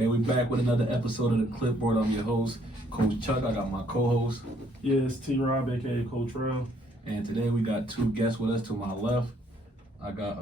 Okay, we're back with another episode of the Clipboard. I'm your host, Coach Chuck. I got my co-host. Yeah, it's T-Rob, aka Coach Rel. And today we got two guests with us to my left. I got,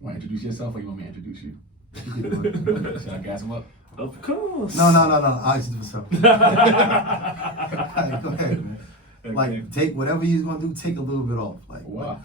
want to introduce yourself or you want me to introduce you? Should I gas him up? Of course. No. I just do something. Go ahead, man. Okay. Like, take whatever you're gonna do. Take a little bit off. Like, Wow.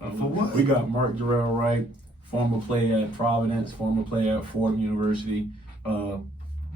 For what? We got Mark Jarell-Wright, former player at Providence, former player at Fordham University,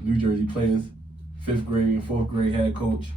New Jersey players, 5th grade and 4th grade head coach,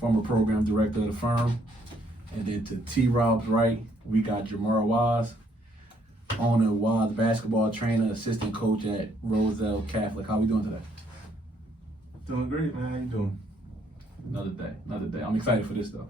former program director of the firm. And then to T-Rob's right, we got Jamar Wise, owner of Wise basketball trainer, assistant coach at Roselle Catholic. How we doing today? Doing great, man. How you doing? Another day. I'm excited for this though.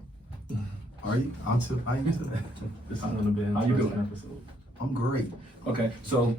Are you? How you today? This is gonna be an How you interesting doing? episode. I'm great. Okay, so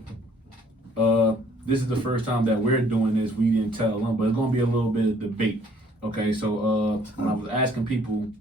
this is the first time that we're doing this. We didn't tell them, but it's gonna be a little bit of debate. Okay, so when I was asking people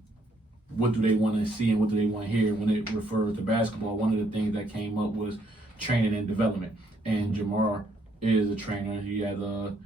what do they want to see and what do they want to hear when it refers to basketball, one of the things that came up was training and development. And Jamar is a trainer. He has a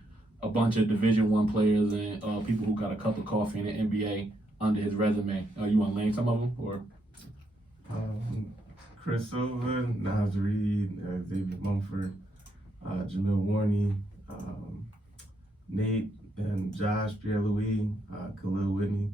bunch of Division I players and people who got a cup of coffee in the NBA under his resume. You want to name some of them, or? Chris Silva, Nas Reed, David Mumford, Jamil Warney, Nate and Josh, Pierre-Louis, Khalil Whitney.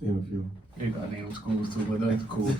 Name a few. You got name schools too, but that's cool.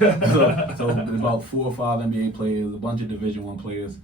so about 4 or 5 NBA players, a bunch of Division I players.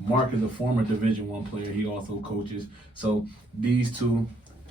Mark is a former Division I player. He also coaches. So these two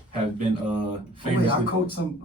have been famously. I coach some.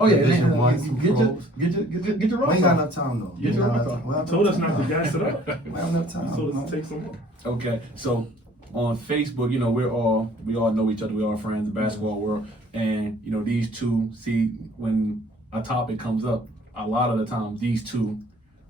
Oh yeah, Division man, One, some get pros. your We ain't got enough time though. Get your rock on. We You told us not to gas it up. We have enough time. You told us to take some more. Okay, so on Facebook, you know, we all know each other. We all friends in the basketball world, and you know, these two. See, when a topic comes up, a lot of the times these two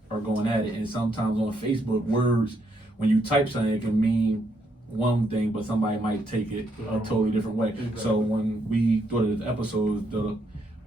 are going at it, and sometimes on Facebook, words when you type something, it can mean one thing, but somebody might take it a totally different way. Exactly. So when we thought of this episode,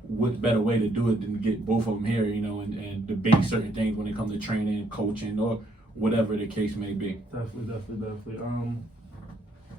what better way to do it than to get both of them here, you know, and debate certain things when it comes to training, coaching, or whatever the case may be. Definitely.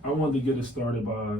I wanted to get it started by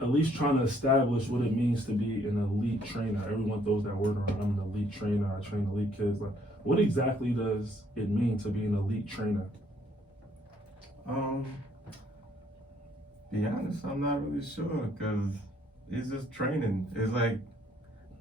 at least trying to establish what it means to be an elite trainer. Everyone throws that word around. I'm an elite trainer. I train elite kids. Like, what exactly does it mean to be an elite trainer? Be honest, I'm not really sure because it's just training. It's like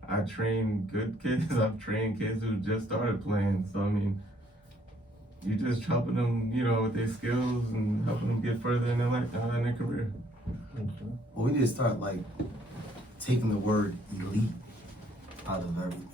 I train good kids. I've trained kids who just started playing. So I mean, you just helping them, you know, with their skills and helping them get further in their life, in their career. Okay. Well, we need to start like taking the word elite out of everything.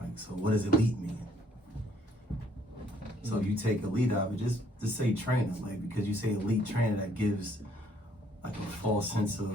Like, so what does elite mean? So if you take elite out of it, just say trainer, like, because you say elite trainer, that gives like a false sense of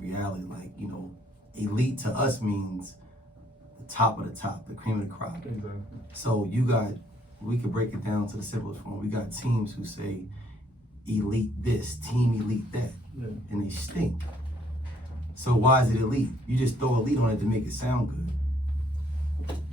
reality. Like, you know, elite to us means the top of the top, the cream of the crop. Exactly. So we could break it down to the simplest form. We got teams who say elite this, team elite that, Yeah. and they stink. So why is it elite? You just throw elite on it to make it sound good.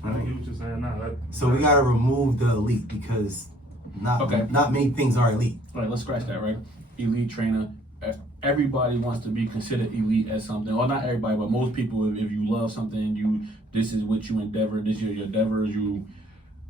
I get what you're saying now. So we gotta remove the elite because not many things are elite. All right, let's scratch that, right? Elite trainer. Everybody wants to be considered elite at something. Well, not everybody, but most people, if you love something, this is what you endeavor, this is your endeavors,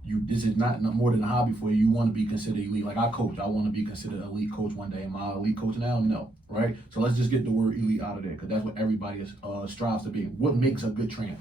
this is not more than a hobby for you. You want to be considered elite. Like I coach, I want to be considered an elite coach one day. Am I an elite coach now? No, right? So let's just get the word elite out of there because that's what everybody strives to be. What makes a good trainer?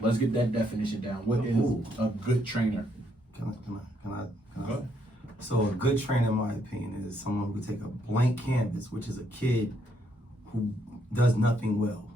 Let's get that definition down. What is a good trainer? Can I? Go ahead. So a good trainer, in my opinion, is someone who take a blank canvas, which is a kid who does nothing well,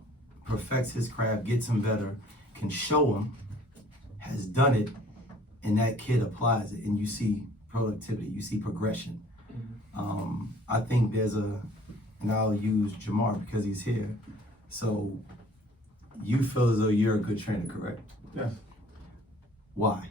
perfects his craft, gets him better, can show him, has done it, and that kid applies it, and you see productivity, you see progression. Mm-hmm. I think and I'll use Jamar because he's here. So you feel as though you're a good trainer, correct? Yes. Why?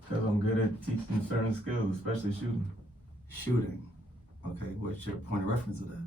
Because I'm good at teaching certain skills, especially shooting. Shooting. Okay, what's your point of reference of that?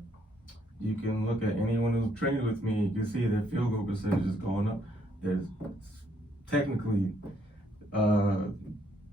You can look at anyone who's trained with me, you can see their field goal percentage is going up. There's technically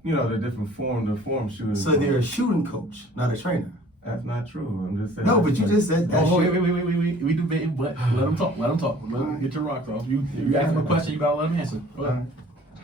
the different form shooting. So they're a shooting coach, not a trainer. That's not true. I'm just saying. No, but you just said that. Oh, shit. wait. We debating, but let him talk. Let him talk. Let him get your rocks off. You ask him a question, you gotta let him answer. Go ahead.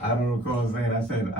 I don't recall saying. I said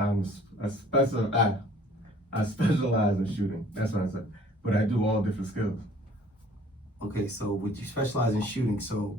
I specialize in shooting. That's what I said. But I do all different skills. Okay, so would you specialize in shooting? So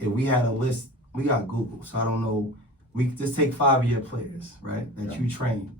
if we had a list, we got Google, so I don't know. We could just take 5-year players, right, that you train,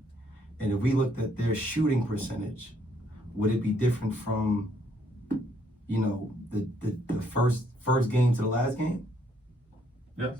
and if we looked at their shooting percentage, would it be different from, the first game to the last game? Yes.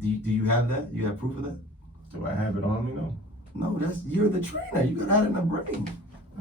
Do you have that? You have proof of that? Do I have it on me? No. No, you're the trainer. You gotta have it in the brain.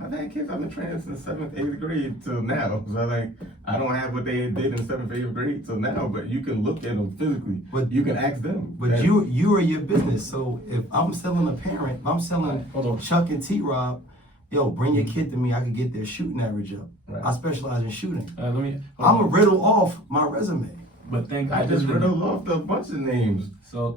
I've had kids I've been training since 7th, 8th grade till now. So I don't have what they did in 7th, 8th grade till now, but you can look at them physically. But you can ask them. But you are your business. So if I'm selling a parent, if I'm selling Hold on. Chuck and T-Rob, yo, bring your kid to me, I can get their shooting average up. Right. I specialize in shooting. Let me. I'm gonna riddle off my resume. But I just riddled off a bunch of names. So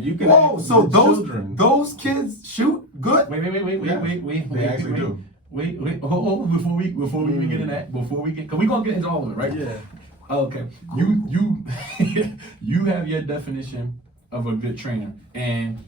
You can Whoa, ask so the children. those kids shoot good? wait. They actually do. Wait. Hold before we even get in that. Before we get, cause we gonna get into all of it, right? Yeah. Okay. You you have your definition of a good trainer, and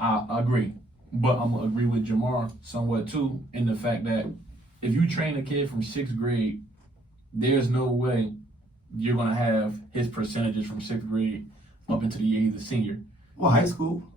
I agree. But I'm gonna agree with Jamar somewhat too, in the fact that if you train a kid from 6th grade, there's no way you're gonna have his percentages from 6th grade up into the year he's a senior. Well, high school.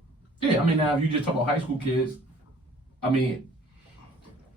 Yeah, I mean, now if you just talk about high school kids, I mean,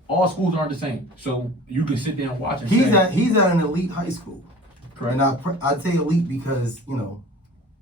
all schools aren't the same. So you can sit there and watch and He's say, at an elite high school. correct. And I'd say elite because,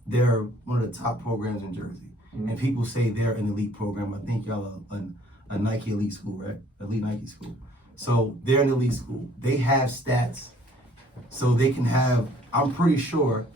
they're one of the top programs in Jersey. Mm-hmm. And people say they're an elite program. I think y'all are a Nike elite school, right? Elite Nike school. So they're an elite school. They have stats. So they can have, I'm pretty sure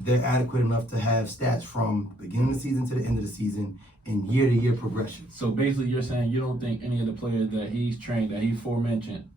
they're adequate enough to have stats from beginning of the season to the end of the season and year-to-year progression. So basically, you're saying you don't think any of the players that he's trained, that he forementioned,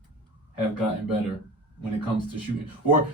have gotten better when it comes to shooting? Or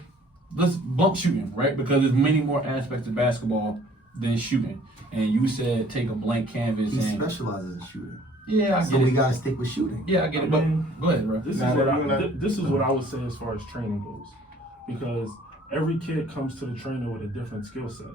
let's bump shooting, right? Because there's many more aspects of basketball than shooting. And you said take a blank canvas He and specializes in shooting. yeah, I So get we it. gotta stick with shooting. Yeah, I get it. I But mean, go ahead, bro. This is what I would say as far as training goes, because every kid comes to the trainer with a different skill set.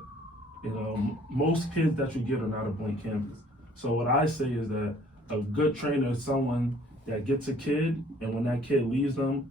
Most kids that you get are not a blank canvas. So what I say is that a good trainer is someone that gets a kid, and when that kid leaves them,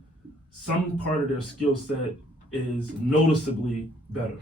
some part of their skill set is noticeably better.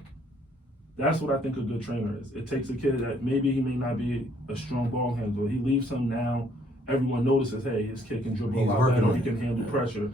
That's what I think a good trainer is. It takes a kid that maybe he may not be a strong ball handler. He leaves him now. Everyone notices, hey, his kid can dribble He's a lot working better. on He it. can handle pressure,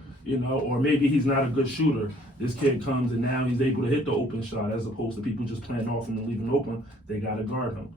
or maybe he's not a good shooter. This kid comes and now he's able to hit the open shot as opposed to people just playing off him and leaving open. They got to guard him.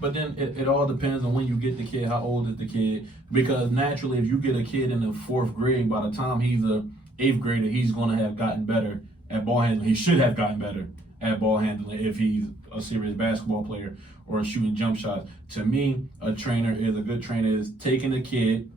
But then it all depends on when you get the kid, how old is the kid? Because naturally, if you get a kid in the 4th grade, by the time he's a 8th grader, he's going to have gotten better at ball handling. He should have gotten better at ball handling if he's a serious basketball player or shooting jump shots. To me, a good trainer is taking a kid,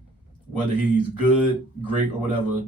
whether he's good, great, or whatever,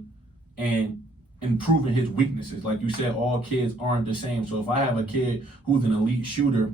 and improving his weaknesses. Like you said, all kids aren't the same. So if I have a kid who's an elite shooter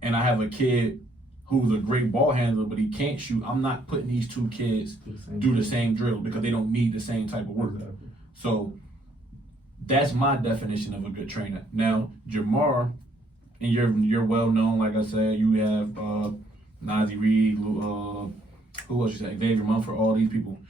and I have a kid who's a great ball handler, but he can't shoot, I'm not putting these two kids do the same drill because they don't need the same type of work. Exactly. So that's my definition of a good trainer. Now, Jamar, and you're well known, like I said, you have Nazi Reed, who else you said, Xavier Mumford, all these people.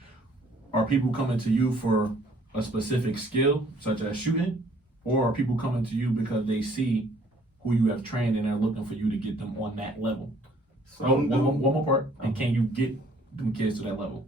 Are people coming to you for a specific skill, such as shooting, or are people coming to you because they see who you have trained and they're looking for you to get them on that level? One more part, and can you get them kids to that level?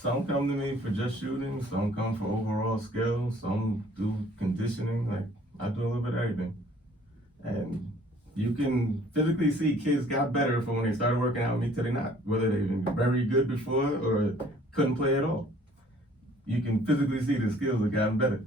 Some come to me for just shooting, some come for overall skill, some do conditioning. Like, I do a little bit of everything. And you can physically see kids got better from when they started working out with me till they not, whether they've been very good before or couldn't play at all. You can physically see the skills have gotten better.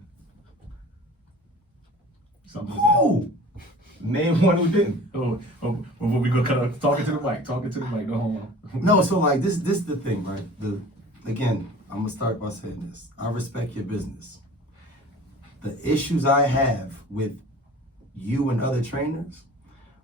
Something to say. Oh, Name one who didn't. Before we go cut off, talking to the mic, no homo. no, so like this is the thing, right? Again, I'm gonna start by saying this. I respect your business. The issues I have with you and other trainers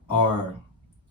are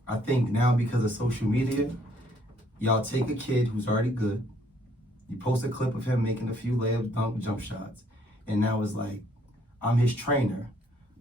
I think now because of social media, y'all take a kid who's already good, you post a clip of him making a few layup, dunk, jump shots, and now it's like, I'm his trainer,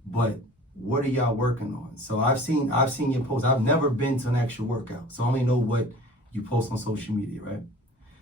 but what are y'all working on? So I've seen your posts. I've never been to an actual workout, so I only know what you post on social media, right?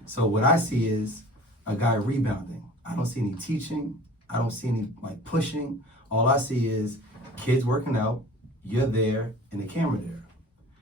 So what I see is a guy rebounding. I don't see any teaching. I don't see any like pushing. All I see is kids working out, you're there, and the camera there.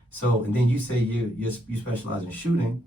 So, and then you say you specialize in shooting.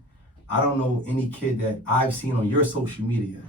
I don't know any kid that I've seen on your social media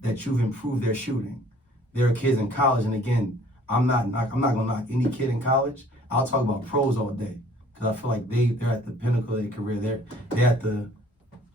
that you've improved their shooting. There are kids in college, and again, I'm not gonna knock any kid in college. I'll talk about pros all day because I feel like they're at the pinnacle of their career. They're at the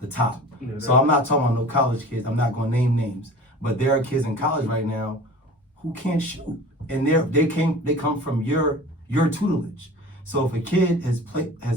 top. Yeah, so I'm not talking about no college kids. I'm not gonna name names, but there are kids in college right now who can't shoot, and they come from your tutelage. So if a kid has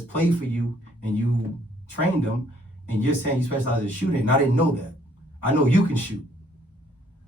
played for you and you trained them, and you're saying you specialize in shooting, and I didn't know that. I know you can shoot,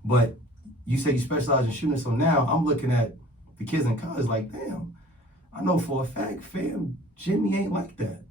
but you say you specialize in shooting, so now I'm looking at the kids in college like, damn, I know for a fact, fam, Jimmy ain't like that.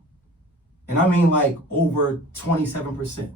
And I mean like over 27%.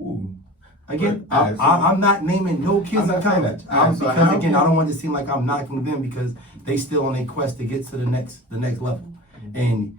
Ooh. Again, I'm not naming no kids in college. Because again, I don't want to seem like I'm knocking them because they still on a quest to get to the next level. And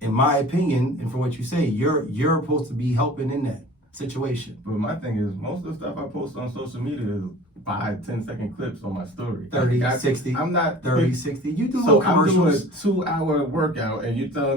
in my opinion, and from what you say, you're supposed to be helping in that situation. But my thing is, most of the stuff I post on social media is 5-10-second clips on my story. 30, 60. I'm not 30, 60. You do so commercials. I'm doing a 2-hour workout, and you tell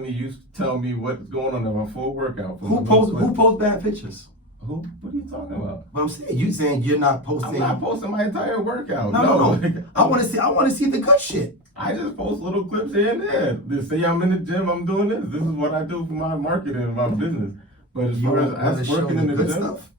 me what's going on in my full workout. Who posts bad pictures? Who? What are you talking about? But I'm saying you're not posting. I'm not posting my entire workout. No. I want to see the good shit. I just post little clips here and there. They say I'm in the gym, I'm doing this. This is what I do for my marketing and my business. But as far as us working in the gym, stuff?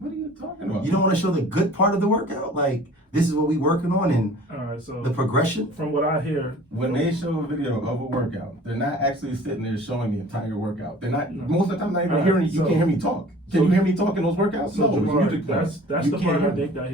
What are you talking about? You don't want to show the good part of the workout? Like, this is what we working on and all right, so the progression? From what I hear, when they show a video of a workout, they're not actually sitting there showing the entire workout. They're not, most of the time, not even hearing, you can't hear me talk. Can you hear me talk in those workouts? So No, Jamar, that's the part I think that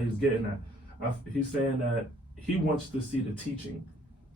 he's getting at. He's saying that he wants to see the teaching.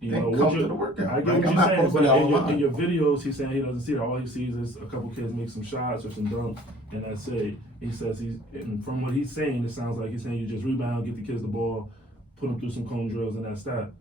You know, come to the workout. I get what you're saying, but in your videos, he's saying he doesn't see that. All he sees is a couple kids make some shots or some dunks, and that's it. He says and from what he's saying, it sounds like he's saying you just rebound, get the kids the ball, put them through some cone drills, and that's that.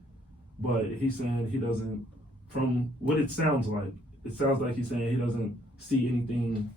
But he's saying he doesn't, from what it sounds like he's saying he doesn't see anything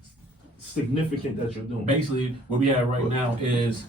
significant that you're doing. Basically, what we have right now is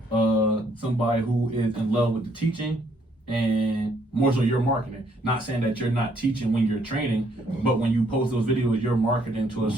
somebody who is in love with the teaching and more so you're marketing. Not saying that you're not teaching when you're training, but when you post those videos, you're marketing to a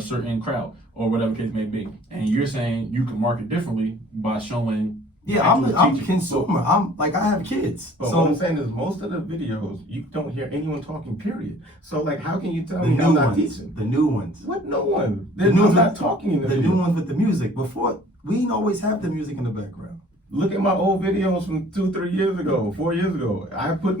certain crowd or whatever case may be. And you're saying you can market differently by showing. Yeah, I'm a consumer. I have kids. But so what I'm saying is most of the videos, you don't hear anyone talking, period. So like, how can you tell me I'm not teaching? The new ones. What new ones? I'm not talking in the video. New ones with the music. Before, we didn't always have the music in the background. Look at my old videos from 2-3 years ago, 4 years ago. I put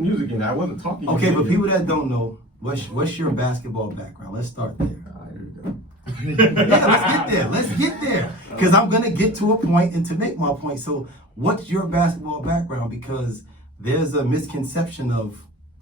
music in it. I wasn't talking. Okay, but people that don't know, what's your basketball background? Let's start there. Here we go. Yeah, let's get there. Because I'm going to get to a point and to make my point. So what's your basketball background? Because there's a misconception of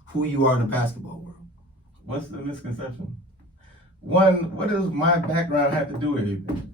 who you are in the basketball world. What's the misconception? One, what does my background have to do with anything?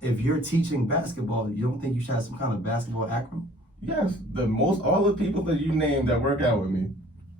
If you're teaching basketball, you don't think you should have some kind of basketball acronym? Yes, all the people that you named that work out with me,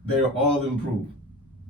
they're all improved.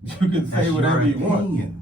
You can say whatever you want.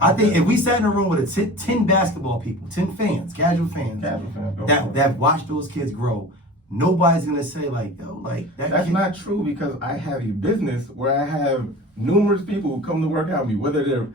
I think if we sat in a room with 10 basketball people, 10 fans, casual fans, that watch those kids grow, nobody's gonna say like, yo, like that. That's not true because I have a business where I have numerous people who come to work out with me, whether they're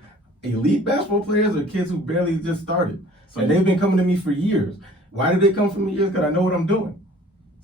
elite basketball players or kids who barely just started. So they've been coming to me for years. Why do they come for me years? Because I know what I'm doing.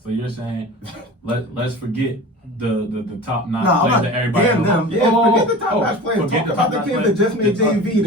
So you're saying let's forget the top notch players that everybody knows. Yeah, forget the top notch players. Talk about the kids that just made JV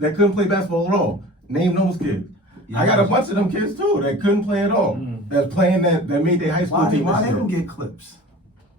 that couldn't play basketball at all. Name those kids. I got a bunch of them kids too that couldn't play at all. That's playing that made their high school team. Why they don't get clips?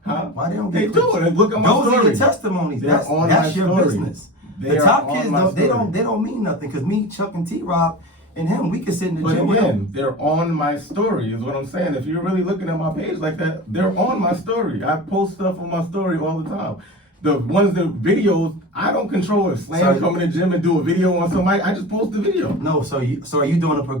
Huh? Why they don't get clips? They do it. Look at my story. Those are your testimonies. That's your business. The top kids, they don't mean nothing. Because me, Chuck, and T-Rob, and him, we can sit in the But gym with him. again, they're on my story, is what I'm saying. If you're really looking at my page like that, they're on my story. I post stuff on my story all the time. The videos, I don't control. If Slam So- come in the gym and do a video on somebody, I just post the video. No, so are you doing the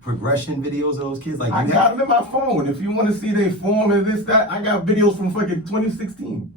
progression videos of those kids? Like I you got them in my phone. If you want to see their form and this, that, I got videos from fucking 2016.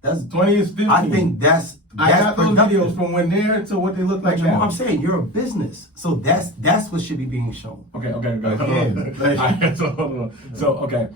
that's 2015. I think that's I got those productive. videos from when they're to what they look Like like now. I'm saying, you're a business, so that's what should be being shown. Okay. Again, like- Alright, so, hold on. So, okay.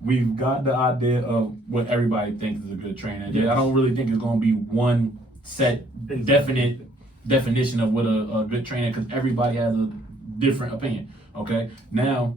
We've got the idea of what everybody thinks is a good trainer. Yeah, I don't really think it's going to be one set, definite definition of what a good trainer, because everybody has a different opinion. Okay. Now,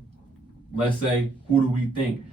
let's say, who do we think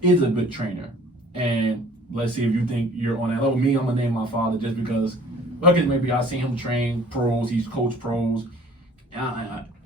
is a good trainer? And let's see if you think you're on that level. Me, I'm gonna name my father just because. Look, maybe I seen him train pros. He's coached pros.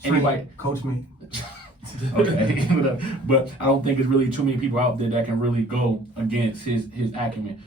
Anybody? Coach me. Okay, but I don't think there's really too many people out there that can really go against his acumen.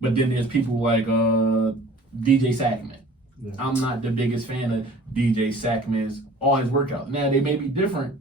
But then there's people like DJ Sackman. Yeah. I'm not the biggest fan of DJ Sackman's all his workouts. Now they may be different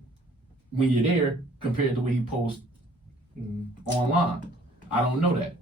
when you're there compared to what he posts online. I don't know that.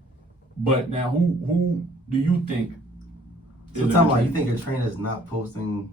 But now who do you think? So tell me, you think a trainer is not posting?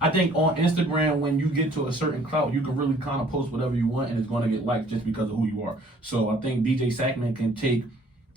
I think on Instagram, when you get to a certain clout, you can really kind of post whatever you want and it's going to get liked just because of who you are. So I think DJ Sackman can take,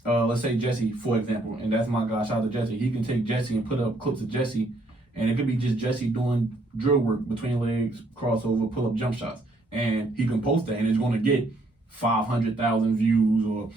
let's say Jesse, for example, and that's my guy, shout out to Jesse. He can take Jesse and put up clips of Jesse, and it could be just Jesse doing drill work, between legs, crossover, pull-up jump shots. And he can post that and it's going to get 500,000 views or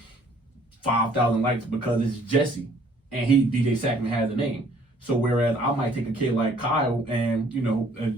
5,000 likes because it's Jesse. And DJ Sackman has a name. So whereas I might take a kid like Kyle, and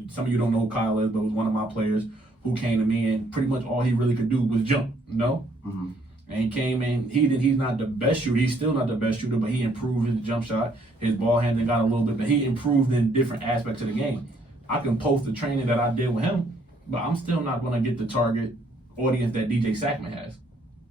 some of you don't know who Kyle is, but was one of my players who came to me, and pretty much all he really could do was jump, Mm-hmm. And he came in. He's not the best shooter. He's still not the best shooter, but he improved his jump shot. His ball handling got a little bit, but he improved in different aspects of the game. I can post the training that I did with him, but I'm still not going to get the target audience that DJ Sackman has.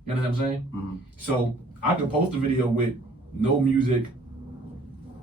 You know what I'm saying? Mm-hmm. So I could post a video with no music,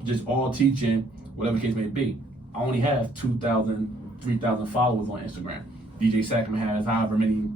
just all teaching, whatever the case may be. I only have 2,000, 3,000 followers on Instagram. DJ Sackman has however many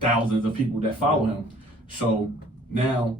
thousands of people that follow him. So now,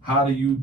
how do you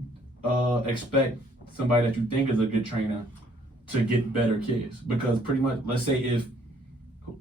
expect somebody that you think is a good trainer to get better kids? Because pretty much, let's say if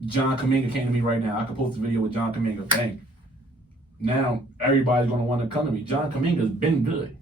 John Kaminga came to me right now, I could post a video with John Kaminga. Bang. Now everybody's gonna want to come to me. John Kaminga's been good.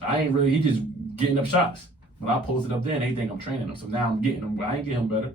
He just getting up shots. But I posted up there and they think I'm training him. So now I'm getting him. I ain't getting him better.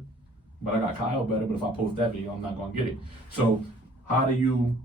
But I got Kyle better. But if I post that video, I'm not gonna get it. So how do you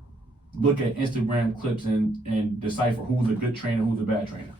look at Instagram clips and decipher who's a good trainer, who's a bad trainer?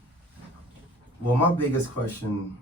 Well, my biggest question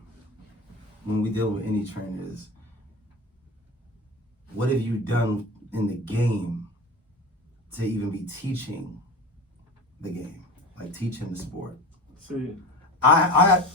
when we deal with any trainer is, what have you done in the game to even be teaching the game, like teaching the sport? See,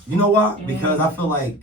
You know why? Because I feel like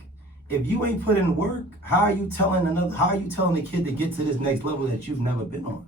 if you ain't put in work, how are you telling the kid to get to this next level that you've never been on?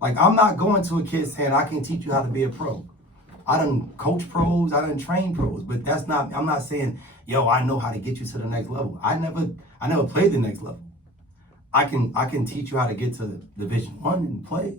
Like, I'm not going to a kid saying I can teach you how to be a pro. I done coach pros, I done train pros, but I'm not saying, yo, I know how to get you to the next level. I never played the next level. I can teach you how to get to Division I and play.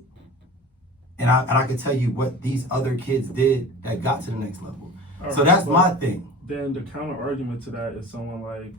And I can tell you what these other kids did that got to the next level. So that's my thing. Then the counter argument to that is someone like,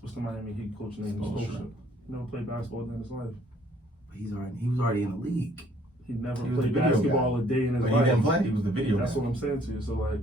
what's the Miami Heat coach name? Never played basketball in his life. But he was already in the league. He never He was played a video basketball guy. a day in his But life. he didn't play. He was the video That's guy. what I'm saying to you. So like,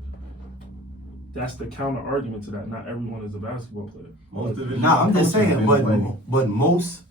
that's the counter argument to that. Not everyone is a basketball player. Most Division Nah, I'm I just coaches saying, didn't play. but most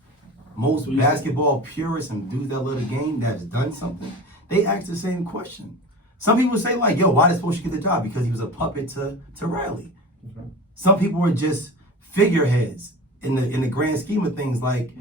So you basketball purists and dudes that love the game that's done something, they ask the same question. Some people say like, yo, why did Spoelstra get the job? Because he was a puppet to Riley. Okay. Some people were just figureheads in the grand scheme of things. Like,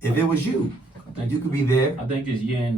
if it was you could be there. I think it's yeah and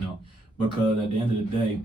no. Because at the end of the day,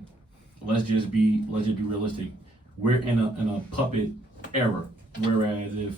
let's just be realistic. We're in a puppet era. Whereas if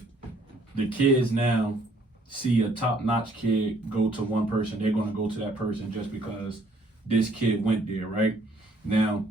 the kids now see a top-notch kid go to one person, they're gonna go to that person just because this kid went there, right? Now,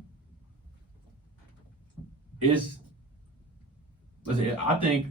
I think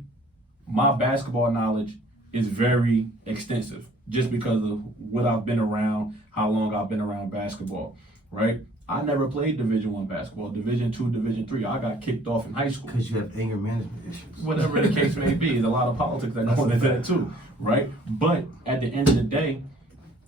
my basketball knowledge is very extensive just because of what I've been around, how long I've been around basketball, right? I never played Division I basketball, Division II, Division III. I got kicked off in high school. Because you have anger management issues. Whatever the case may be, there's a lot of politics that go into that too, right? But at the end of the day,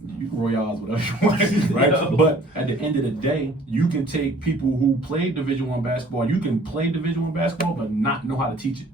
you can roll your eyes whatever you want, right? No. But at the end of the day, you can take people who played Division I basketball, you can play Division I basketball, but not know how to teach it.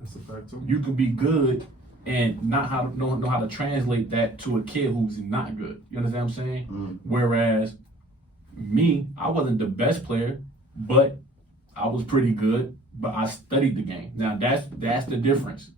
That's a fact too. You can be good and not know how to translate that to a kid who's not good. You understand what I'm saying? Mm. Whereas me, I wasn't the best player, but I was pretty good, but I studied the game. Now that's the difference.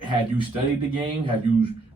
Have you studied the game?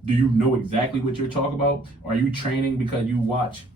Do you know exactly what you're talking about? Are you training because you watch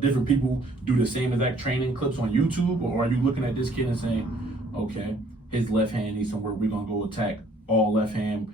different people do the same exact training clips on YouTube? Or are you looking at this kid and saying, okay, his left hand needs some work, we're gonna go attack all left hand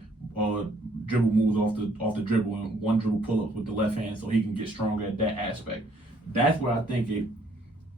dribble moves off the dribble and one dribble pull-ups with the left hand so he can get stronger at that aspect. That's where I think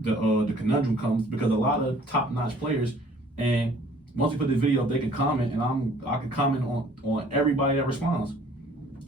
the conundrum comes, because a lot of top-notch players, and once we put this video up, they can comment, and I can comment on everybody that responds.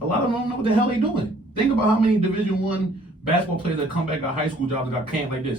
A lot of them don't know what the hell they doing. Think about how many Division I basketball players that come back got high school jobs and got canned like this.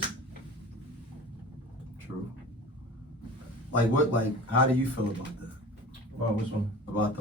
True. How do you feel about that? Well, which one? About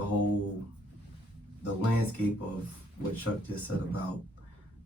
the landscape of what Chuck just said about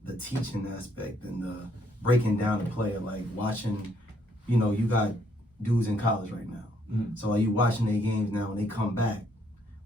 the teaching aspect and the breaking down the player, like watching, you got dudes in college right now. Mm-hmm. So are you watching their games now and they come back?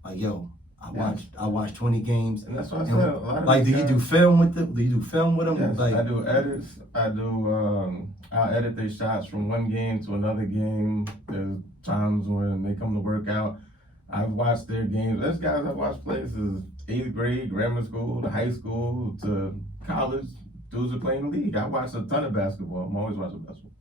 Like, yo, I watched 20 games. And that's what I said. A lot of Like, do these you guys- do film with them? Do you do film with them? Yes, Like, I do edits. I'll edit their shots from one game to another game. There's times when they come to work out. I've watched their games. There's guys I've watched play since 8th grade, grammar school, to high school, to college. Dudes are playing the league. I watched a ton of basketball. I'm always watching basketball.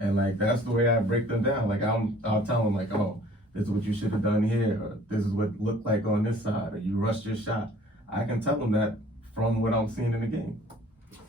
And like, that's the way I break them down. Like, I'll tell them like, oh, this is what you should have done here, or this is what it looked like on this side, or you rushed your shot. I can tell them that from what I'm seeing in the game.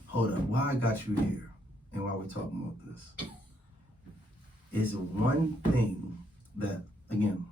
hold up, why I got you here and why we're talking about this is one thing that, again,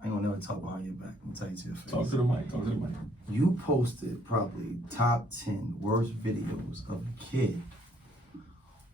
I ain't gonna never talk behind your back. I'm gonna tell you to your face. Talk to the mic. You posted probably top 10 worst videos of a kid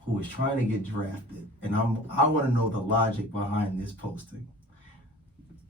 who was trying to get drafted, and I want to know the logic behind this posting.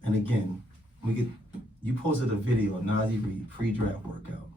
And again, you posted a video of Nazi Reed pre-draft workout,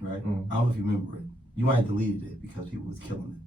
right? Mm. I don't know if you remember it. You might have deleted it because people was killing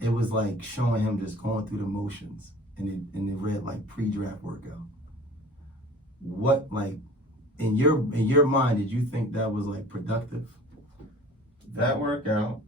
it. It was like showing him just going through the motions, and it read like pre-draft workout. What, like, in your mind, did you think that was like productive? That workout,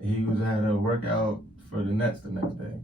he was at a workout for the Nets the next day.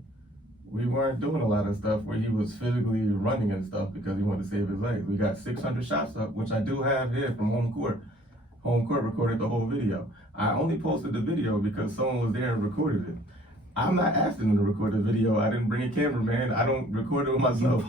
We weren't doing a lot of stuff where he was physically running and stuff because he wanted to save his legs. We got 600 shots up, which I do have here from home court. Home court recorded the whole video. I only posted the video because someone was there and recorded it. I'm not asking them to record the video. I didn't bring a cameraman. I don't record it with myself.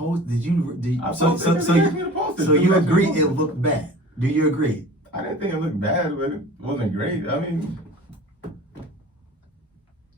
So you agree it looked bad? Do you agree? I didn't think it looked bad, but it wasn't great. I mean,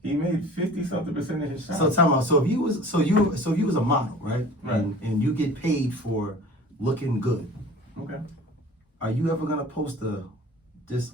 he made 50-something% of his shots. So tell me, so if you was a model, right? Right. And you get paid for looking good, Okay. are you ever gonna post this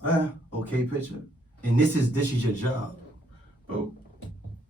okay picture? And this is your job. But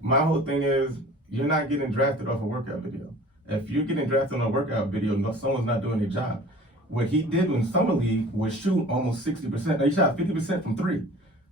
my whole thing is, you're not getting drafted off a workout video. If you're getting drafted on a workout video, someone's not doing their job. What he did in Summer League was shoot almost 60%. He shot 50% from three.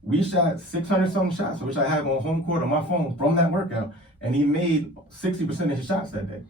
We shot 600-something shots, which I have on home court on my phone from that workout, and he made 60% of his shots that day.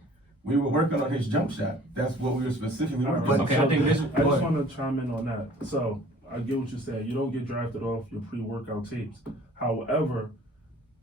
We were working on his jump shot. That's what we were specifically working on. Okay, I think this. I just want to chime in on that. So I get what you're saying. You don't get drafted off your pre-workout tapes. However,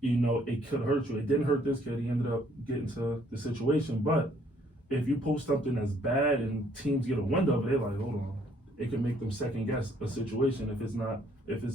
it could hurt you. It didn't hurt this kid. He ended up getting to the situation. But if you post something that's bad and teams get a wind of it, they're like, hold on. It can make them second guess a situation if it's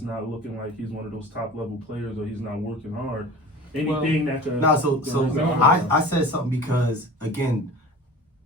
not looking like he's one of those top level players or he's not working hard. Anything that could. I said something because, again,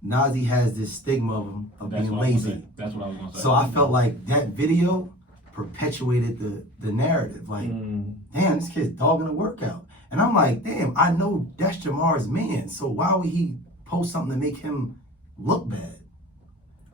Nazi has this stigma of being lazy. That's what I was gonna say. So I felt like that video perpetuated the narrative. Like, damn, this kid's dogging a workout. And I'm like, damn, I know that's Jamar's man. So why would he post something to make him look bad?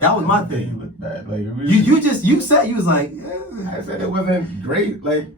That was my He thing. looked bad. Like You said you was like, I said it wasn't great. Like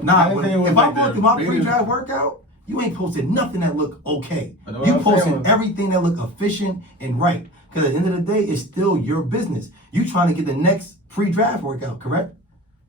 nah. I didn't say it was If like I'm going the through my biggest- pre-draft workout, you ain't posted nothing that look okay. But what You I'm saying posted was- everything that look efficient and right. Because at the end of the day, it's still your business. You trying to get the next pre-draft workout, correct?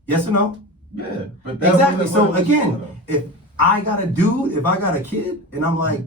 Yes or no? Yeah, but that Exactly. wasn't So what it was again, for, though. if I got a dude, if I got a kid, and I'm like,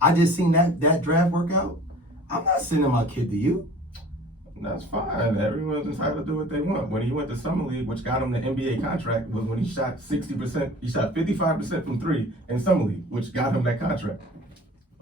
I just seen that draft workout, I'm not sending my kid to you. That's fine. Everyone's entitled to do what they want. When he went to Summer League, which got him the NBA contract, was when he shot 60%, he shot 55% from three in Summer League, which got him that contract.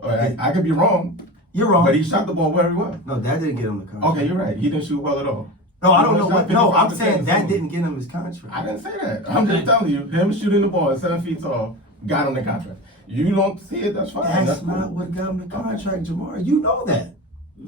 All right, I could be wrong, You're wrong. but he shot the ball very well. No, that didn't get him the contract. Okay, you're right. He didn't shoot well at all. No, I He don't know only what. shot No, I'm 55% saying in that Summer didn't League. get him his contract. I didn't say that. I'm just telling you, him shooting the ball at 7 feet tall got him the contract. You don't see it, that's fine. That's cool. not what got him the contract, Jamar. You know that.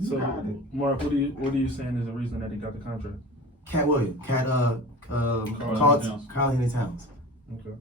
So, got it. Mark, what are you saying is the reason that he got the contract? Cat Williams, Carl Anthony Towns. Okay.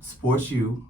Sports U.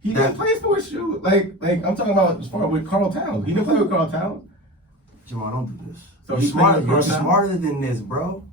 He didn't play sports shoe. Like I'm talking about as far with Carl Towns. He didn't play with Carl Towns. Jamar, don't do this. So You're he smarter. played with You're Carl Towns? smarter than this, bro.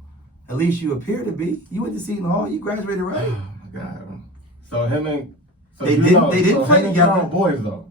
At least you appear to be. You went to Seton Hall. You graduated right. Oh my God. So him and so They you didn't- know, they didn't so play him and together. Carl boys though.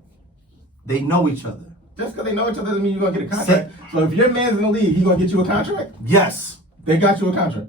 They know each other. Just because they know each other doesn't mean you're gonna get a contract. So if your man's in the league, he gonna get you a contract. Yes. They got you a contract.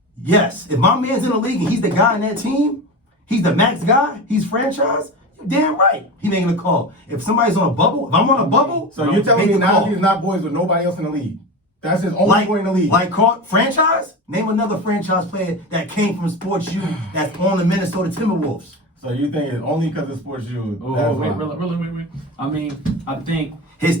Yes. If my man's in the league and he's the guy in that team, he's the max guy, he's franchise, you damn right. He making a call. If somebody's on a bubble, if I'm on a bubble, So you're telling make me the now call. he's not boys with nobody else in the league. That's his only boy in the league. Like franchise? Name another franchise player that came from Sports U that's on the Minnesota Timberwolves. So you think it's only because of sports shoes? Wait. I mean, I think His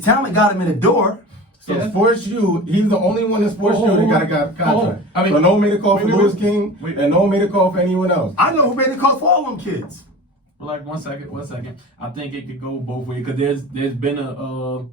talent got him in the door. So Yeah. sports shoe, he's the only one in sports shoe that got a contract. I mean, so no one made a call for wait, Louis wait, King, wait. and no one made a call for anyone else. I know who made the call for all them kids. like 1 second. I think it could go both ways because there's been a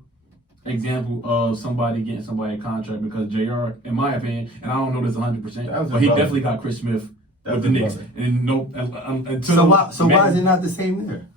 example of somebody getting somebody a contract because JR, in my opinion, and I don't know this 100%, That was but he his brother. definitely got Chris Smith That with was the his Knicks. brother. And no, until Why is it not the same there?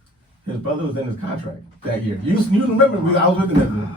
His brother was in his contract that year. You remember because I was with him.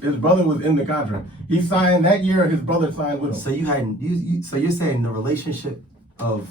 His brother was in the contract. He signed that year. His brother signed with him. So you hadn't so you're saying the relationship of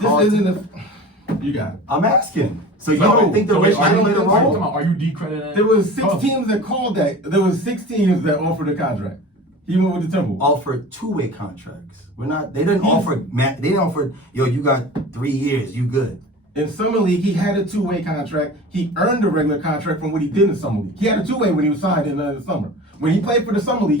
This isn't a. You got it. I'm asking. So you don't think the wait, relationship played a role? are you decrediting? There was 6 teams that called that. There was 6 teams that offered a contract. He went with the Timberwolves. Offered two-way contracts. They didn't offer, yo, you got 3 years, you good. In Summer League, he had a 2-way contract. He earned a regular contract from what he did in Summer League. He had a 2-way when he was signed in the summer. When he played for the Summer League,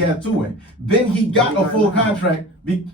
he had a 2-way. Then he got a full contract. He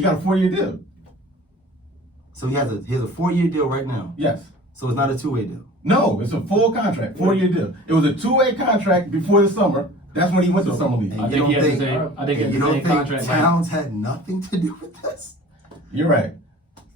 got a 4-year deal. So he has a 4-year deal right now. Yes. So it's not a two-way deal. No, it's a full contract, 4-year deal. It was a 2-way contract before the summer. That's when he went to Summer League. I You think don't he has the think- same. I think he has You the don't same think contract. Towns had nothing to do with this? You're right.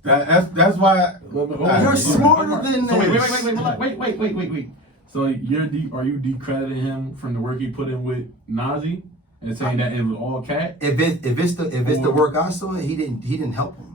That's why. You're smarter than So this. wait. So are you decrediting him from the work he put in with Nazi and saying that it was all cat? If it's the work I saw, he didn't help him.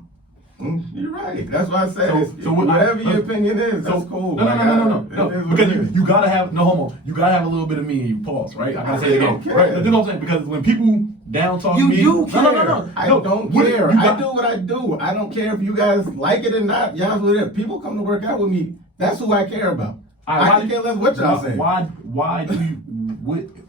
You're right. That's why I said So whatever your opinion is, that's cool. No. It is what Because it is. you gotta have no homo. You gotta have a little bit of me in you. Pause. Right? I gotta say it again. Okay. Right? But you know what I'm saying? Because when people down talk You me, do care. I don't What- care. you I got- do what I do. I don't care if you guys like it or not. Y'all whatever. People come to work out with me. That's who I care about. I can care less what y'all say. Why do you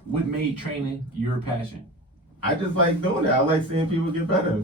what made training your passion? I just like doing it. I like seeing people get better.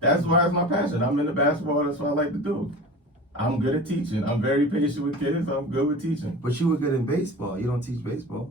That's why it's my passion. I'm into basketball. That's what I like to do. I'm good at teaching. I'm very patient with kids. I'm good with teaching. But you were good in baseball. You don't teach baseball.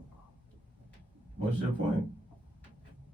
What's your point?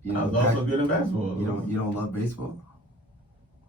You I was also good in basketball. You don't love baseball?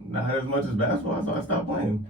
Not as much as basketball, so I stopped playing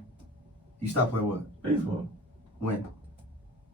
You stopped playing what? baseball When?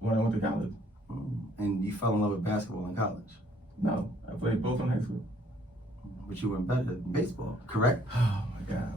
when I went to college. And you fell in love with basketball in college. No, I played both in high school. But you were better in baseball, correct? Oh my God.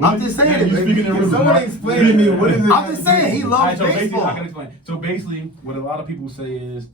I'm just saying. You speaking in Can rhythm, someone Mark. explain to me what is it? I'm just saying, he loves So basically, baseball. I can explain. So basically, what a lot of people say is,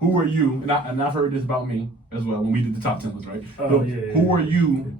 who are you? And I've heard this about me as well when we did the top 10 list, right? Oh, So yeah. Who are you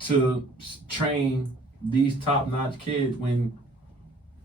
to train these top-notch kids when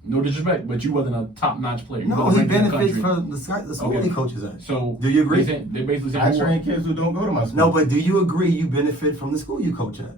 No disrespect, but you wasn't a top-notch player. You No, wasn't he ranked in the benefits country. from the school Okay. he coaches at. So do you agree? They basically I saying train kids who don't go to my school. No, but do you agree you benefit from the school you coach at?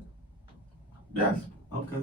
Yes. Okay.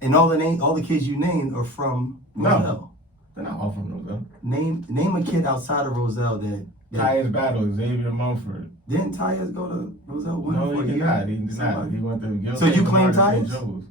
And all the kids you named are from No. Roselle. They're not all from Roselle. Name a kid outside of Roselle that Tyus Battle, Xavier Mumford. didn't Tyus go to Roselle? No, he did not. He did not. Somebody. He went to Gilbert. So you claim Marcus and Tyus? Joe's.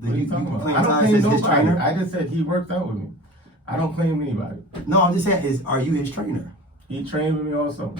Do What are you you talking about? claim I don't Tyus claim as his nobody. trainer? I just said he worked out with me. I don't claim anybody. No, I'm just saying, are you his trainer? He trained with me also.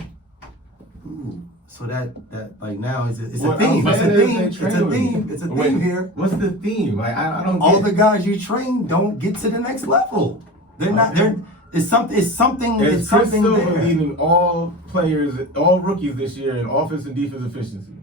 Ooh, so that like now it's a What theme. I'm It's a saying is theme. they It's train a with me. theme. It's a Wait. theme here. What's the theme? Like I don't All get the guys you train don't get to the next level. They're not. They're. It's something. It's something. It's It's Chris something Silver there. leading all players, all rookies this year in offense and defense efficiency.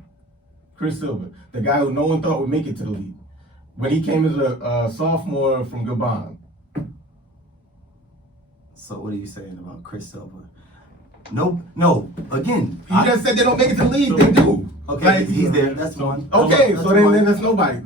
Chris Silver, the guy who no one thought would make it to the league. When he came as a sophomore from Gabon. So what are you saying about Chris Silver? No. Again, He just said they don't make it to the league. They do. okay. Like, He's there. That's one. Okay, That's so then one. that's nobody.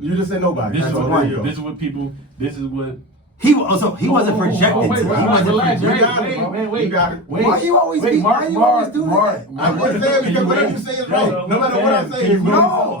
You just said nobody. This is, So what, there you go. this is what people. This is what. He wasn't projected wait, to. wait, He wasn't relax, projected. You got it, bro. You got it. Wait, Why you always wait, be- Mark, why you Mark, always do Mark, that? Mark, I'm just saying because whatever you say is right. No matter what I say is No,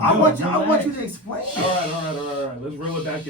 right. I want you to explain. All right. Let's reel it back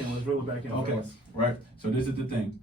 in. Okay, fellas. right. So this is the thing.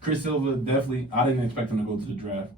Chris Silva definitely. I didn't expect him to go to the draft.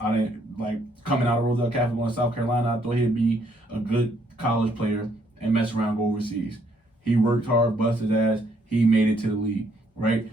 I didn't like coming out of Roselle Catholic going to South Carolina. I thought he'd be a good college player and mess around, go overseas. He worked hard, busted his ass. He made it to the league, right?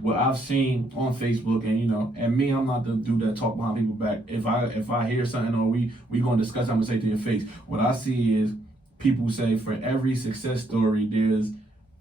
What I've seen on Facebook, and me, I'm not the dude that talk behind people's back. If I hear something or we gonna discuss, I'm gonna say to your face. What I see is people say for every success story, there's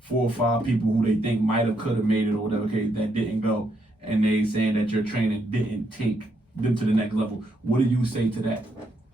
4 or 5 people who they think might have, could have made it or whatever case that didn't go, and they saying that your training didn't take them to the next level. What do you say to that?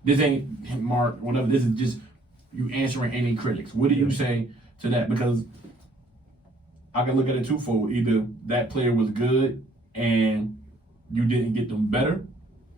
This ain't Mark, whatever. This is just you answering any critics. What do you say to that? Because I can look at it twofold. Either that player was good and you didn't get them better,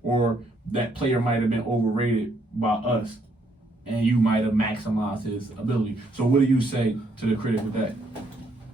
or that player might have been overrated by us and you might have maximized his ability. So what do you say to the critic with that?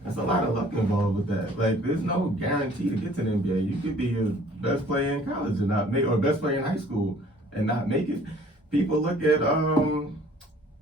There's a lot of luck involved with that. Like, there's no guarantee to get to the NBA. You could be the best player in college and not make, or best player in high school and not make it. People look at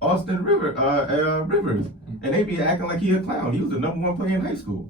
Austin Rivers, and they be acting like he a clown. He was the #1 player in high school.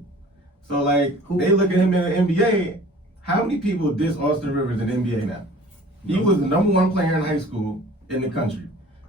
So like, they look at him in the NBA. How many people diss Austin Rivers in the NBA now? He was the #1 player in high school in the country.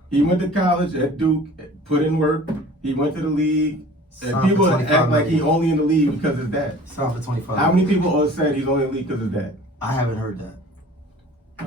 He went to college at Duke, put in work. He went to the league. And Signed for people 25 act like million. he only in the league because of his dad. Signed for 25. How many people all said he's only in the league because of his dad? I haven't heard that.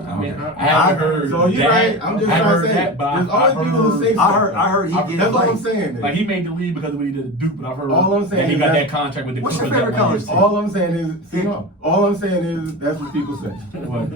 I mean, I I haven't heard So you're that. right. I'm just I trying heard to say. that, but There's I always people who say heard- stuff. I heard he did That's what like, I'm saying. Like he made the league because of what he did at Duke, but I've heard All I'm saying that he is got that- that contract with the What's your Clippers favorite that one college year. team? All I'm saying is, see, no. All I'm saying is that's what people say. What?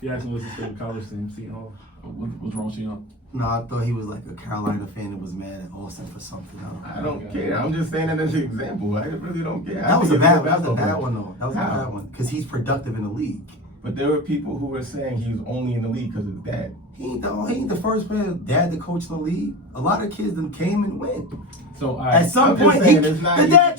He asked me what's his favorite college team. Seton Hall. What's wrong with you? No, I thought he was like a Carolina fan that was mad at Austin for something. I don't care. I'm just saying that as an example. I really don't care. That was a bad basketball one though. That was a How? bad one because he's productive in the league. But there were people who were saying he was only in the league because of his dad. He ain't the first player dad to coach in the league. A lot of kids then came and went. So all At right, some I'm just point, saying it's not the easy. dad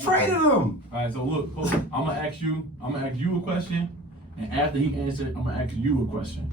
traded him. all right. So look, I'm gonna ask you a question, and after he answered, I'm gonna ask you a question,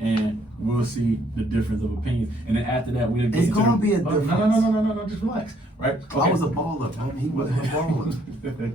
and we'll see the difference of opinions. And then after that, we'll get It's into gonna the- be a No, difference. No. Just relax, right? Okay. I was a baller, man. He wasn't a baller.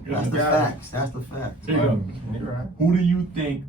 That's the Yeah. facts. That's the facts. Here you go. You're right. Who do you think,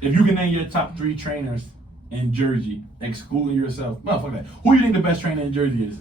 if you can name your top 3 trainers in Jersey, excluding yourself, motherfucker that, who do you think the best trainer in Jersey is?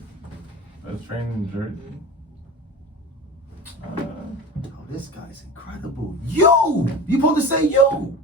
Best trainer in Jersey. Oh, this guy's incredible. You supposed to say you.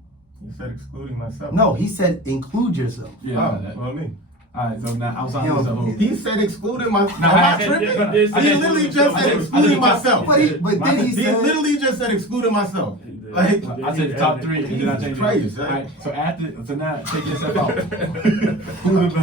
You said excluding myself. No, he said include yourself. Yeah. Oh, well, me. All right, so now outside Yo, of yourself, who? He said excluding myself. No, Am I I said- tripping? but- He I said- literally just I said said- excluding I said- myself. But then he He said literally just said excluding myself. Like, I said the top 3, and then I changed Christ, it. All right, so now take yourself out.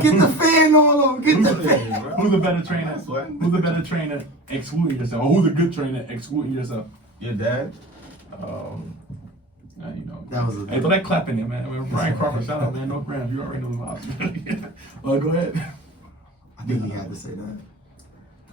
get the fan on him. Get the fan. Who's the better trainer? That's what- Who's the better trainer excluding yourself? Or who's a good trainer excluding yourself? Your dad? That was a Hey, throw that clap in there, man. I mean, Brian Crawford, shout out, man. No grams. You already know the vibes. Go ahead. I think he had to say that.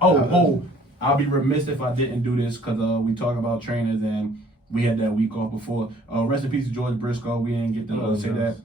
Oh, I'll be remiss if I didn't do this because we talking about trainers and we had that week off before. Rest in peace to George Briscoe. We didn't get to say that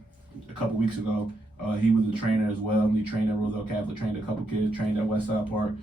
a couple weeks ago. He was a trainer as well. He trained at Roosevelt Catholic, trained a couple kids, trained at Westside Park.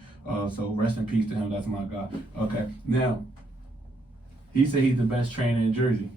So rest in peace to him. That's my guy. Okay, now he said he's the best trainer in Jersey.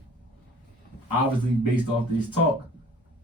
Obviously, based off this talk,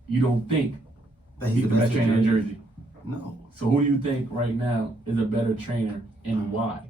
you don't think That he's the best trainer in Jersey. No. So who do you think right now is a better trainer and why?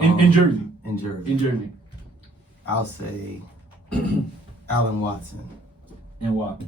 In Jersey. In Jersey. In Jersey. I'll say Allen Watson. And why?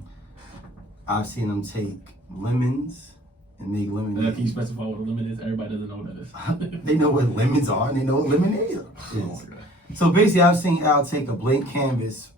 I've seen him take lemons and make lemonade. Can you specify what a lemon is? Everybody doesn't know what that is. They know what lemons are and they know what lemonade is. Oh my God. So basically, I've seen Al take a blank canvas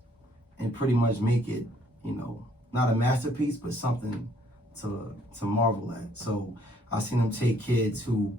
and pretty much make it, not a masterpiece, but something to marvel at. So I've seen him take kids who,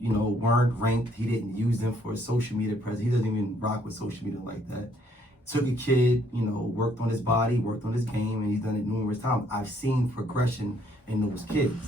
weren't ranked. He didn't use them for a social media presence. He doesn't even rock with social media like that. Took a kid, worked on his body, worked on his game, and he's done it numerous times. I've seen progression in those kids.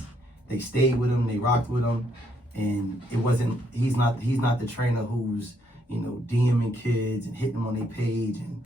They stayed with him, they rocked with him, and it wasn't. He's not the trainer who's DMing kids and hitting them on their page and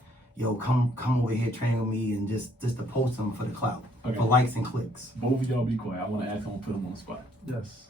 come over here train with me and just to post them for the clout, for likes and clicks. Both of y'all be quiet. I want to ask him, put him on the spot. Yes.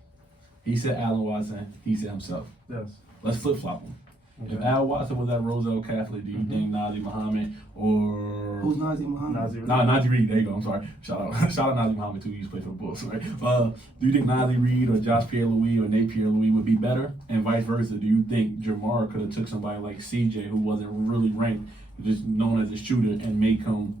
He said Allen Watson. He said himself. Yes. Let's flip flop him. Okay. If Al Watson was at Roosevelt Catholic, do you think Nazi Muhammad or Who's Nazi Muhammad? Nazi Reed? There you go. I'm sorry. Shout out Nazi Muhammad too. He used to play for the Bulls, right? Do you think Nazi Reed or Josh Pierre-Louis or Nate Pierre-Louis would be better, and vice versa? Do you think Jamar could have took somebody like CJ who wasn't really ranked, just known as a shooter, and make him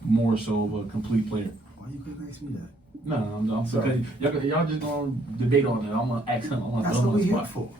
more so of a complete player? Why you couldn't ask me that? No, I'm sorry. Y'all just gonna debate on it. I'm gonna ask him. I'm gonna That's throw what him we're on the here spot. for.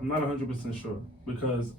I'm not 100% sure because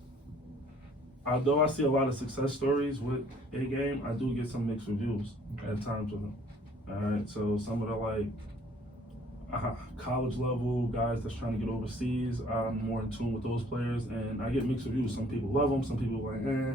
although I see a lot of success stories with A game, I do get some mixed reviews at times with them. All right, so some of the college level guys that's trying to get overseas, I'm more in tune with those players, and I get mixed reviews. Some people love them, some people are like, eh.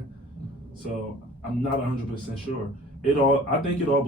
So I'm not 100% sure. I think it all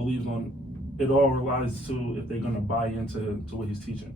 relies to if they're gonna buy into what he's teaching.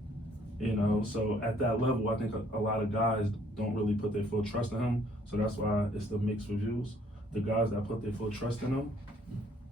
So at that level, I think a lot of guys don't really put their full trust in him. So that's why it's the mixed reviews. The guys that put their full trust in him,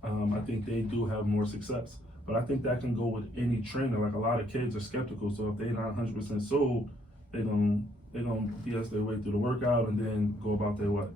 I think they do have more success. But I think that can go with any trainer. Like a lot of kids are skeptical. So if they're not 100% sold, they're gonna BS their way through the workout and then go about their way.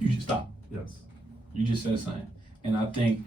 You should stop. Yes. You just said something. And I think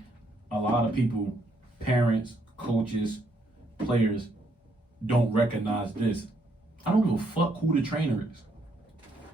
a lot of people, parents, coaches, players, don't recognize this. I don't give a fuck who the trainer is.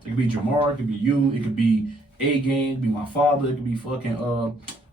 It could be Jamar, it could be you, it could be A game, it could be my father, it could be fucking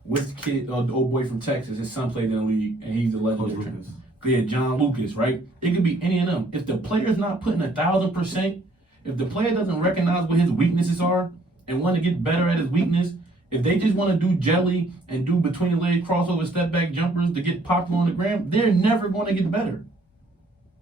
what's the kid, the old boy from Texas, his son played in the league and he's a legendary trainer. Yeah, John Lucas, right? It could be any of them. If the player's not putting 1,000%, if the player doesn't recognize what his weaknesses are and want to get better at his weakness, if they just want to do jelly and do between the leg crossover step back jumpers to get popular on the gram, they're never going to get better.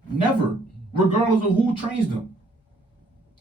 Never, regardless of who trains them,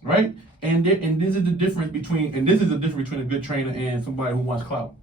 right? And this is the difference between a good trainer and somebody who wants clout.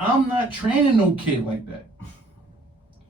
I'm not training no kid like that.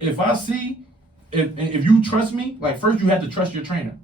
If I see, if you trust me, like first you have to trust your trainer.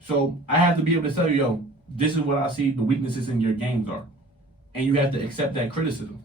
So I have to be able to tell you, yo, this is what I see the weaknesses in your games are, and you have to accept that criticism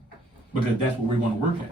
because that's what we're going to work at.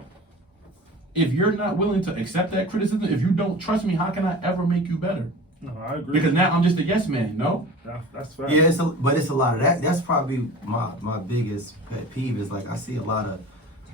If you're not willing to accept that criticism, if you don't trust me, how can I ever make you better? No, I agree. Because now I'm just a yes man, no? That's fair. Yeah, but it's a lot of that. That's probably my biggest pet peeve is like I see a lot of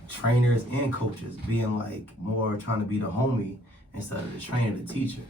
trainers and coaches being like more trying to be the homie instead of the trainer, the teacher.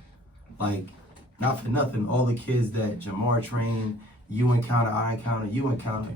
Like, not for nothing, all the kids that Jamar trained, you encounter, I encounter, you encounter,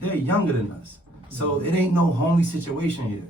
they're younger than us. So it ain't no homie situation here.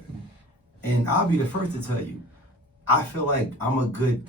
And I'll be the first to tell you, I feel like I'm a good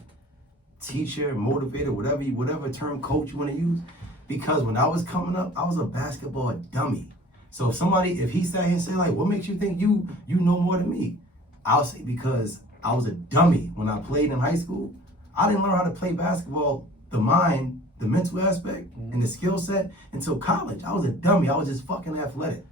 teacher, motivator, whatever term coach you want to use, because when I was coming up, I was a basketball dummy. So if he sat here and said like, what makes you think you know more than me? I'll say because I was a dummy when I played in high school. I didn't learn how to play basketball, the mind, the mental aspect, and the skill set until college. I was a dummy. I was just fucking athletic.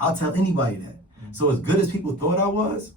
I'll tell anybody that. So as good as people thought I was,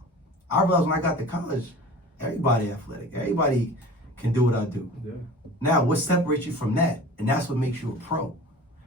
I realized when I got to college, Everybody athletic. Everybody can do what I do. Yeah. Now, what separates you from that? And that's what makes you a pro.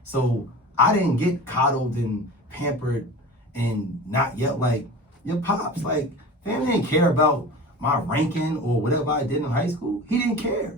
So I didn't get coddled and pampered and not yet like your pops. Like, family didn't care about my ranking or whatever I did in high school. He didn't care.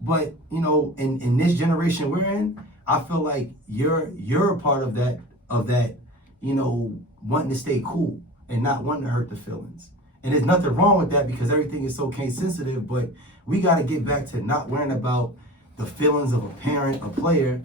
But, you know, in this generation we're in, I feel like you're a part of that, you know, wanting to stay cool and not wanting to hurt the feelings. And there's nothing wrong with that because everything is so case sensitive, but we got to get back to not worrying about the feelings of a parent, a player,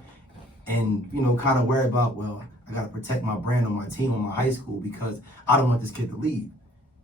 and, you know, kind of worry about, well, I got to protect my brand on my team, on my high school, because I don't want this kid to leave.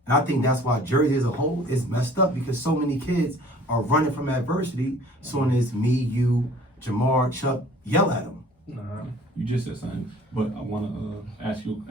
And I think that's why Jersey as a whole is messed up, because so many kids are running from adversity. Soon as me, you, Jamar, Chuck yell at them. Nah. You just said something, but I want to ask you.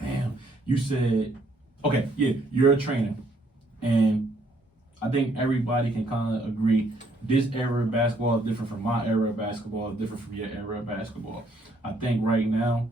Damn, you said, okay, yeah, you're a trainer, and I think everybody can kind of agree this era of basketball is different from my era of basketball, is different from your era of basketball. I think right now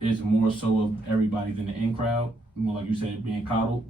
it's more so of everybody's in the in crowd, more like you said, being coddled,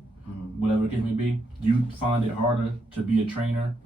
whatever the case may be. Do you find it harder to be a trainer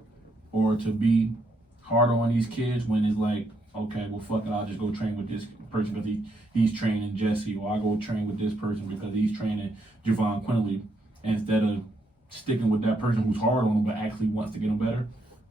or to be harder on these kids when it's like, okay, well, fuck it, I'll just go train with this person because he's training Jesse, or I go train with this person because he's training Javon Quinley, instead of sticking with that person who's hard on them but actually wants to get them better?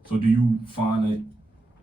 So do you find that,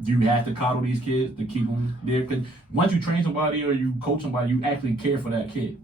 do you have to coddle these kids to keep them there? Because once you train somebody or you coach somebody, you actually care for that kid.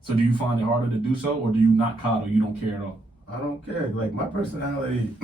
So do you find it harder to do so, or do you not coddle? You don't care at all? I don't care. Like, my personality,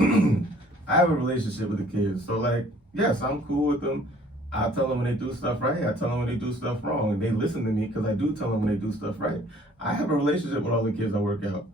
I have a relationship with the kids. So, like, yes, I'm cool with them. I tell them when they do stuff right. I tell them when they do stuff wrong. And they listen to me because I do tell them when they do stuff right. I have a relationship with all the kids I work out.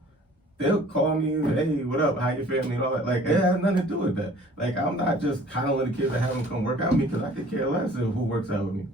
They'll call me, hey, what up, how you family, and all that. Like, it has nothing to do with that. Like, I'm not just coddling the kids and having them come work out with me because I could care less of who works out with me.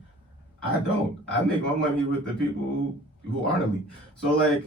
I don't. I make my money with the people who aren't elite. So, like,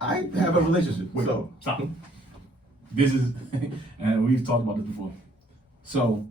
I have a relationship. Wait, so, stop. This is, and we've talked about this before. So,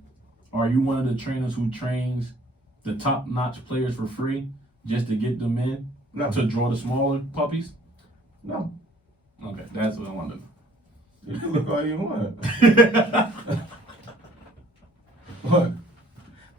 are you one of the trainers who trains the top-notch players for free just to get them in? No. To draw the smaller puppies? No. Okay, that's what I wanted. You can look all you want. What?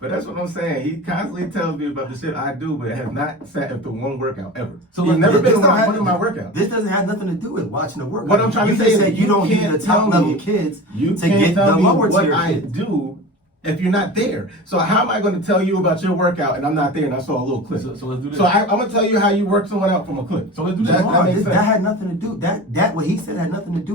But that's what I'm saying. He constantly tells me about the shit I do, but has not sat at the one workout ever. So He's never been this around one doesn't of my have- workouts. This doesn't have nothing to do with watching the workout. What I'm trying to say just is said you don't use can't the top tell level me- kids You to can't get tell the me lower what tier I kids. do if you're not there. So how am I going to tell you about your workout and I'm not there and I saw a little clip? So let's do this. So I'm going to tell you how you work someone out from a clip. So let's do this. That No, makes sense. that had nothing to do. That what he said had nothing to do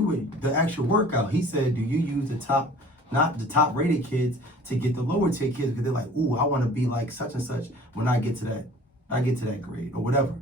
with the actual workout. He said, do you use the top, not the top rated kids, to get the lower tier kids because they're like, ooh, I want to be like such and such when I get to that grade or whatever.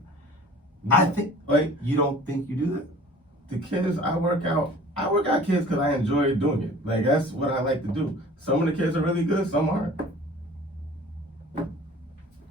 I think, Like, you don't think you do that? the kids I work out kids because I enjoy doing it. Like, that's what I like to do. Some of the kids are really good, some aren't.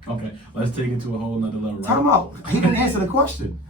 Okay, let's take it to a whole nother level, right? Time out. He didn't answer the question.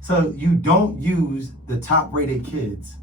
So you don't use the top rated kids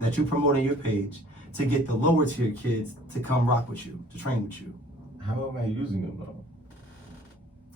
that you promote on your page to get the lower tier kids to come rock with you, to train with you. How am I using them though?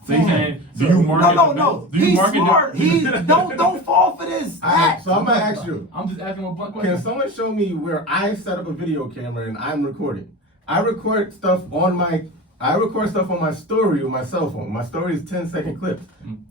So you're saying, do you market No. Do you He's market smart. He don't fall for this. Alright, so I'm gonna ask you. I'm just asking a blunt question. Can someone show me where I set up a video camera and I'm recording? I record stuff on my story with my cell phone. My story is 10-second clips.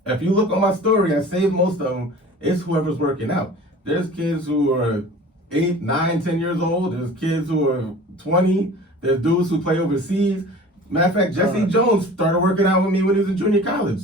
If you look on my story, I save most of them. It's whoever's working out. There's kids who are 8, 9, 10 years old. There's kids who are 20. There's dudes who play overseas. Matter of fact, Jesse Jones started working out with me when he was in junior college,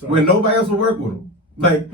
when nobody else would work with him. Like,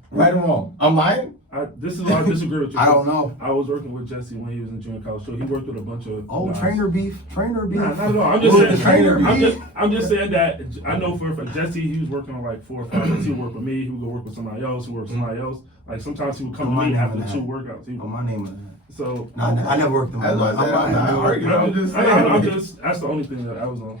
right or wrong? I'm lying? This is why I disagree with you. I don't know. I was working with Jesse when he was in junior college, so he worked with a bunch of guys. Trainer beef. Nah, not at all. I'm just saying. I'm just saying that I know for Jesse, he was working on like 4 or 5 days. He would work with me. He would go work with somebody else. Who worked with somebody else. Like sometimes he would come to me after the 2 workouts. On my name of that. So I never worked them. That's what I said. I'm not arguing. I'm just saying. that's the only thing that I was on,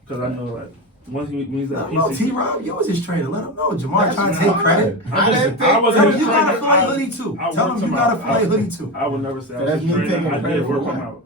because I know like once he means that. No, T-Rob, you was his trainer. Let him know. Jamar trying to take credit. I didn't think. Tell him you got a filet hoodie too. Tell him you got a filet hoodie too. I would never say I That's was me his taking trainer. I credit did for work what? him out.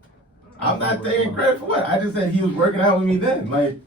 I'm not taking credit for what. I just said he was working out with me then. Like,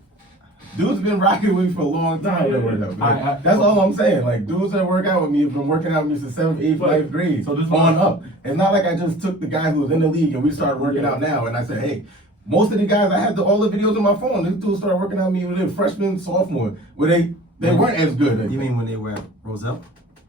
Dude's been rocking with me for a long time. Yeah, That work out. Like, I- that's all I'm saying. Like dudes that work out with me have been working out with me since 7th, 8th, 9th grade. So this on one- up. It's not like I just took the guy who was in the league and we started working out now. And I said, hey, most of the guys I had all the videos on my phone. These dudes started working out with me when they were freshmen, sophomore, where they weren't as good. You mean when they were at Roselle?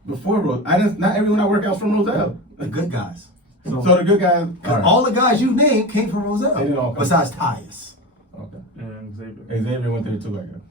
Before Rose? Not everyone I work out's from Roselle. The good guys. So the good guys. All the guys you named came from They didn't all Roselle. come. Besides Tyus. Okay. And Xavier. Xavier went there too, I guess.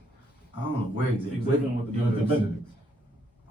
I don't know where exactly. Xavier went He went to Benedict.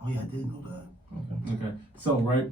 Oh yeah, I did know that. Okay. Okay. So right.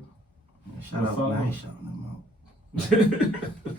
Shout out, What's up? I ain't shouting them out.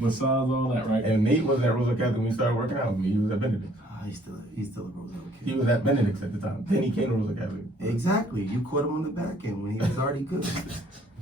Besides all that, right? And Nate was at Roselle Catholic when he started working out with me. He was at Benedict. He's still a Roselle kid. He was at Benedict at the time. Then he came to Roselle Catholic. Exactly. You caught him on the back end when he was already good.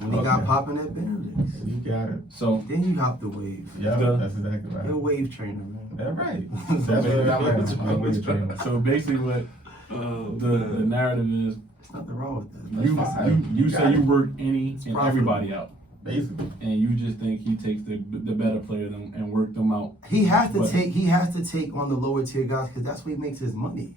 When he got Okay. popping at Benedict. You got it. So Then you hopped the wave. Yeah, The- that's exactly right. You're a wave trainer, man. That's right. That's what I am. I'm a wave trainer. so basically, what the narrative is, There's nothing wrong with that. you That's fine. you You say got you it. work any and profitable. everybody out, Basically. and you just think he takes the better player and work them out. He has to But- take on the lower tier guys because that's where he makes his money.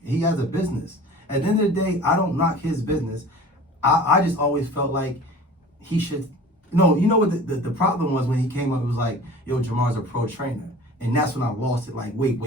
He has a business. At the end of the day, I don't knock his business. I just always felt like he should. No, you know what the problem was when he came up? It was like, yo, Jamar's a pro trainer, and that's when I lost it. Like, wait.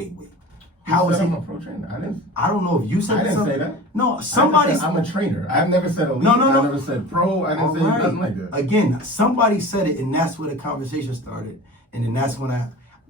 How Who is said he? I'm a pro trainer? I don't know if you said I didn't something. say that. No, I somebody. just said I'm a trainer. I've never said elite. No. I never said pro. I didn't say Alright. nothing like that. Again, somebody said it, and that's where the conversation started. And then that's when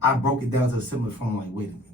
I broke it down to a similar form. Like, wait a minute,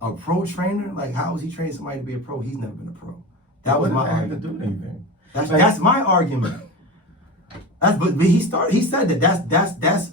a pro trainer? Like, how is he training somebody to be a pro? He's never been a pro. That was my What does that have argument. to do with anything? That's my argument. But he said that that's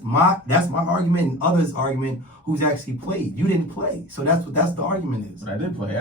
my argument and others' argument who's actually played. You didn't play, so that's the argument is. But I did play.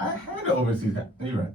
I had to overseas. You're right.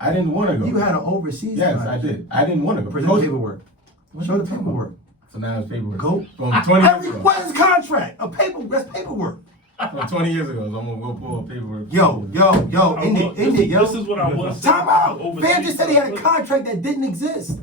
I didn't want to go. You had an overseas. Yes, contract. I did. I didn't want to go. Present Coach- paperwork. What Show you the talking paperwork. about? So now it's paperwork. Go. From 20 years ago. What is contract? That's paperwork. From 20 years ago. So I'm gonna go pull up paperwork. Yo, end it, yo. This is what I was. Time out. Overseas Fam just said he had a stuff. contract that didn't exist.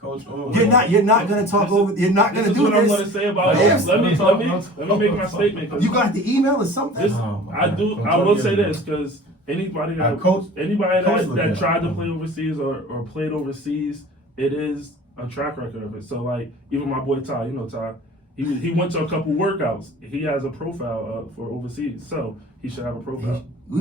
Coach. You're not gonna talk over. You're not This gonna is do what I'm this. gonna say about Yes. it. Let me make my statement. 'cause You got the email or something? This, Oh, my I God. do. From I will 20 say years this because anybody that Coach that looked tried to at it. play overseas or played overseas, it is a track record of it. So like even my boy Ty, you know Ty, he went to a couple workouts. He has a profile for overseas, so he should have a profile. We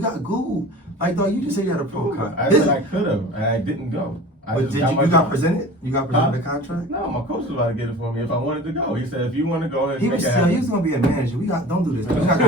got Google. Like, though, you just said you had a pro contract. I said I could have, and I didn't go. But did you got presented? You got presented a contract? No, my coach was about to get it for me if I wanted to go. He said, if you want to go ahead, He make was it happen. he was gonna be a manager. Don't do this. We No, got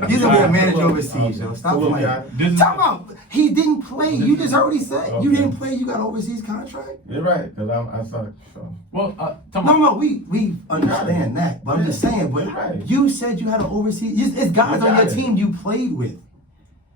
no. He's gonna be a manager Look, overseas, yo. Stop look, playing. guy. This is- Talk about he didn't play. You just already said you Okay. didn't play. You got an overseas contract. You're right, because I saw it. So. Well, tell No, we understand that, but I'm just saying. But Right. you said you had an overseas. It's guys on your got it. team you played with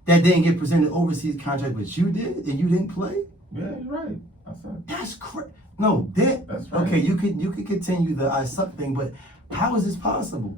that didn't get presented an overseas contract, but you did, and you didn't play. Yeah, you're right. I saw it. That's crazy. No, that. That's right. Okay, you could continue the I suck thing, but how is this possible?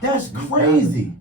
That's crazy.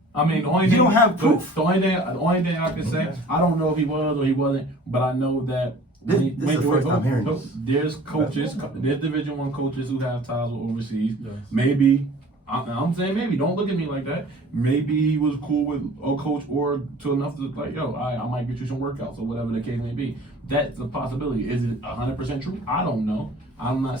I mean, the only You thing don't have proof. The only thing I can say, I don't know if he was or he wasn't, but I know that This is the first time hearing this. There's coaches, there's Division I coaches who have ties with overseas. Yes. Maybe I'm saying maybe. Don't look at me like that. Maybe he was cool with a coach or to enough to like, yo, I might get you some workouts or whatever the case may be. That's a possibility. Is it 100% true? I don't know. I'm not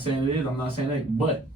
saying it is. I'm not saying that, but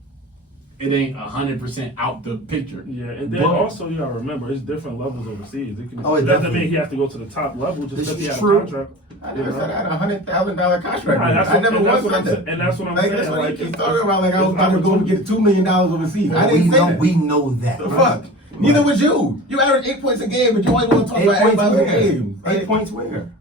it ain't 100% out the picture. Yeah, and then But- also you gotta remember it's different levels overseas. It can, Oh, it doesn't definitely- mean he has to go to the top level just This because he is has true. a contract. I You never know? said I had a $100,000 contract. Right, that's I what- never and that's once what I'm said saying- that. and that's what I'm like, saying, That's what like, he keeps it's- talking about. Like I was it's about to go opportunity. get $2 million overseas. I didn't say that. We know that. The fuck? Neither was you. You average 8 points a game, but you only want to talk 8 about points everybody's where? game. 8 points where?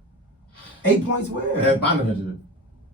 8 points where? At Bonaventure.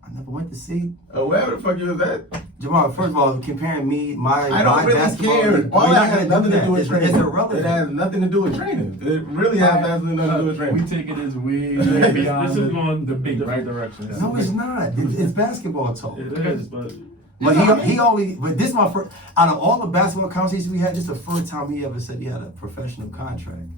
I never went to see. Wherever the fuck you was at. Jamar, first of all, comparing me, I don't my really basketball, care. we're All not that gonna has nothing to do with It's training. irrelevant. It has nothing to do with training. It really has absolutely nothing to do with We training. take it as way beyond This is going the the big, different right? direction. No, it's not. It's basketball talk. It is, but But he always. But this is my first. Out of all the basketball conversations we had, this is the first time he ever said he had a professional contract.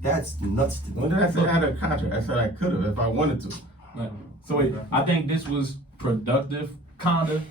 That's nuts to me. When did I say I had a contract? I said I could have if I wanted to. Right. So wait, I think this was productive, kinda,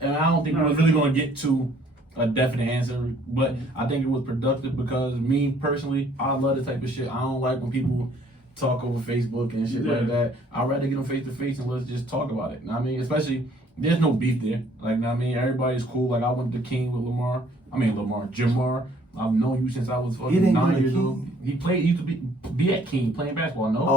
and I don't think we was really gonna get to a definite answer, but I think it was productive because me personally, I love this type of shit. I don't like when people talk over Facebook and shit like that. I'd rather get them face to face and let's just talk about it. Know what I mean, especially there's no beef there. Like, know what I mean, everybody's cool. Like I went to King with Jamar. I've known you since I was fucking 9 years old. He used to be at King playing basketball. No, Oh,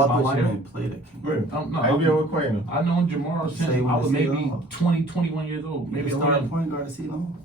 I thought you meant played at King. Right. No, I be over Quayna. I known Jamar since Say when I was to see maybe long. 20, 21 years old. Maybe You started 11. point guard to see long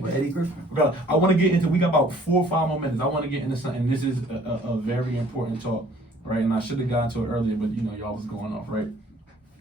with Eddie Griffin. Bro, I want to get into. We got about 4 or 5 more minutes. I want to get into something. This is a very important talk, right? And I should have gotten to it earlier, but you know, y'all was going off, right?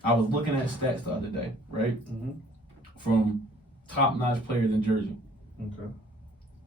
I was looking at stats the other day, right? Mm-hmm. From top-notch players in Jersey, Okay.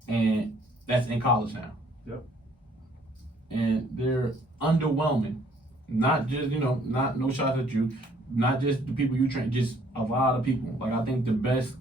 and that's in college now. Yep. And they're underwhelming. Not just not no shots at you, not just the people you train, just a lot of people. Like I think the best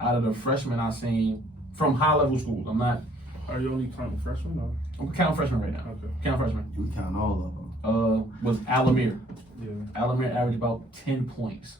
out of the freshmen I've seen from high-level schools. I'm not. Are you only counting freshmen? Or? I'm counting freshmen right now. Okay. Count freshmen. You count all of them. Was Alamir. Yeah. Alamir averaged about 10 points.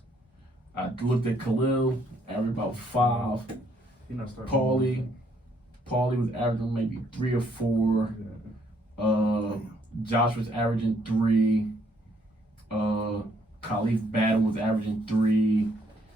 I looked at Khalil, averaged about 5. He not starting. Paulie was averaging maybe 3 or 4. Yeah. Josh was averaging 3. Khalif Battle was averaging 3.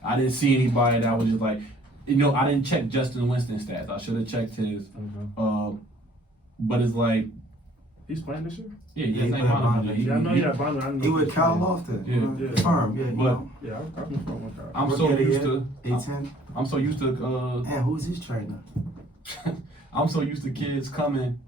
I didn't see anybody that was just like, I didn't check Justin Winston's stats. I should have checked his. Okay. But it's like, He's playing this year? yeah, he yes, played ain't mine. Bonner. Yeah, I know. Yeah, Bonner. I know He with he's Kyle playing. Lofton. Yeah. Yeah. Firm, yeah. But- Yeah, I'm from with Kyle. I'm Rookie so of the used year, to. A10. I'm so used to. And who's his trainer? I'm so used to kids coming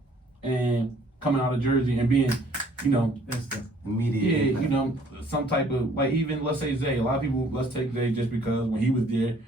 out of Jersey and being, Instant. Immediate. some type of, like, even let's say Zay. A lot of people, let's take Zay just because when he was there,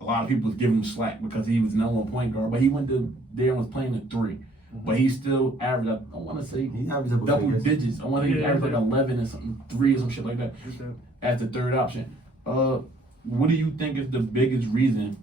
a lot of people was giving him slack because he was #1 point guard, but he went there and was playing the 3. But he still averaged, I want to say, He averaged double figures. digits. I want to think he Yeah, averaged like 11 and something, 3 or some shit like that Is that- as the third option. What do you think is the biggest reason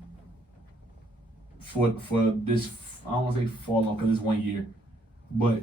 for this? I don't want to say fall off because it's 1 year, but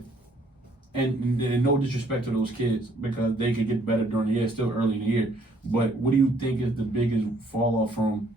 and no disrespect to those kids because they could get better during the year. It's still early in the year, but what do you think is the biggest fall off from,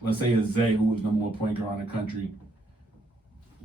let's say, a Zay who was #1 point guard in the country,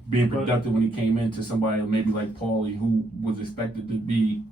being productive when he came into somebody maybe like Paulie who was expected to be.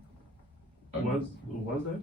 Was that?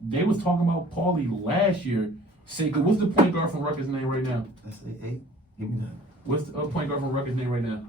They was talking about Paulie last year. Cause what's the point guard from Rutgers' name right now? That's 8. Give me that. What's the point guard from Rutgers' name right now?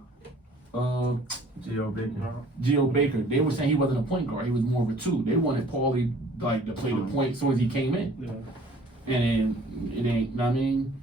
Geo Baker. Geo Baker. They were saying he wasn't a point guard. He was more of a 2. They wanted Paulie like to play the point as soon as he came in. Yeah. And it ain't. I mean,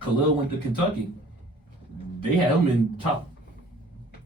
Khalil went to Kentucky. They had him in top,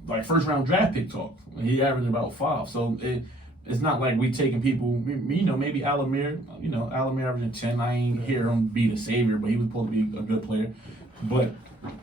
like first round draft pick talk. He averaged about 5. So it's not like we taking people. Maybe Alamir. Alamir averaging 10. I ain't hear him be the savior, but he was supposed to be a good player. But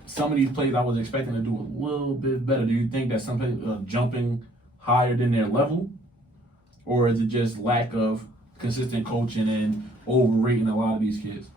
some of these plays I was expecting to do a little bit better. Do you think that some people are jumping higher than their level, or is it just lack of consistent coaching and overrating a lot of these kids?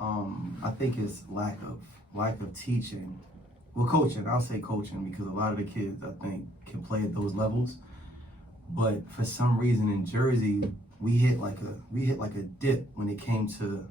I think it's lack of teaching. Well, coaching. I'll say coaching because a lot of the kids I think can play at those levels, but for some reason in Jersey we hit like a dip when it came to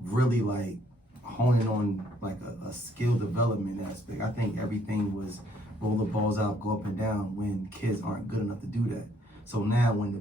really like honing on like a skill development aspect. I think everything was roll the balls out, go up and down when kids aren't good enough to do that. So now when the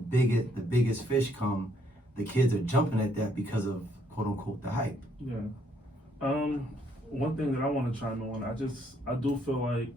biggest fish come, the kids are jumping at that because of quote unquote the hype. Yeah. One thing that I want to chime in on, I do feel like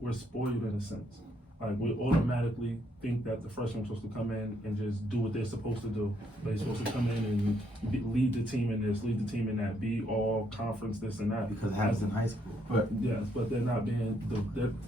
we're spoiled in a sense. Like we automatically think that the freshmen are supposed to come in and just do what they're supposed to do. They're supposed to come in and lead the team in this, lead the team in that, be all conference this and that. Because it happens in high school. But yes, but they're not being.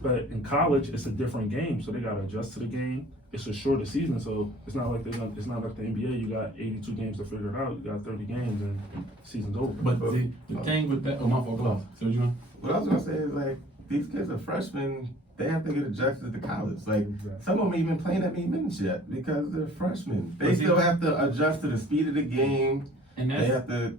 But in college, it's a different game, so they got to adjust to the game. It's a shorter season, so it's not like it's not like the NBA. You got 82 games to figure it out. You got 30 games and season's over. But the thing with that, my fault. So you know? What I was gonna say is like these kids are freshmen. They have to get adjusted to college. Like some of them even playing that many minutes yet because they're freshmen. They still have to adjust to the speed of the game. And they have to.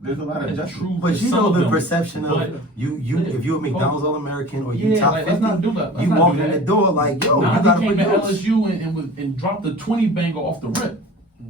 There's a lot of adjustment. But you know the perception of you if you're a McDonald's All-American or you top 50, let's not do that. you walk in the door like yo, you gotta came to produce. LSU and dropped the 20 banger off the rip.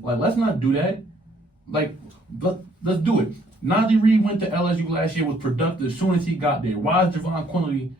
Like let's not do that. Like let's do it. Najee Reed went to LSU last year, was productive as soon as he got there. Why is Javon Quinley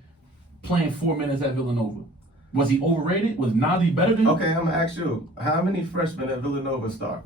playing 4 minutes at Villanova? Was he overrated? Was Najee better than him? Okay, I'm gonna ask you, how many freshmen at Villanova start?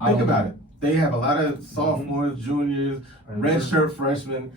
I Think don't about know. it. They have a lot of sophomores, juniors, redshirt freshmen.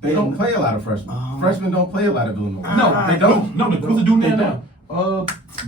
They don't play a lot of freshmen. Freshmen don't play a lot of Villanova. No, they don't. No, who's the dude They now?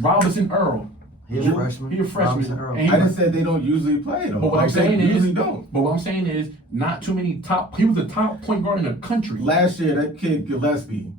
Robinson Earl. He's a freshman. He a freshman. Robinson Earl. And I just said they don't usually play though. But what I'm Like, they saying is, usually don't. But what I'm saying is, not too many top. He was the top point guard in the country. Last year, that kid Gillespie,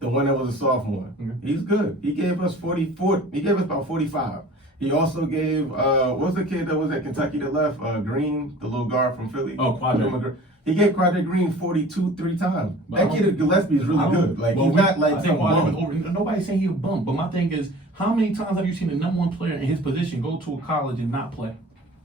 the one that was a sophomore, he's good. He gave us 44. He gave us about 45. He also gave what's the kid that was at Kentucky that left? Green, the little guard from Philly. Oh, Quadre. He gave Quadre Green 42 3 times. But That kid Gillespie is really good. Like he's not like I think some Quadre was bum. over. Nobody's saying he a bum. But my thing is, how many times have you seen the number one player in his position go to a college and not play?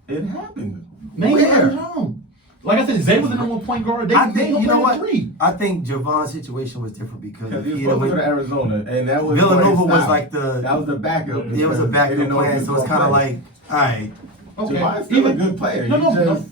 It happens. Name Where? him. Like I said, Zay was the number one point guard. They I don't think, you know play what? three. I think Javon's situation was different because Because if he he was had supposed to go to went, Arizona, and that was Villanova where he was stopped. like the, That was the backup. it was a because they backup didn't know plan, if he so was it's kind of gonna like, all right, Okay. Javon's still a good player. No, He no, just,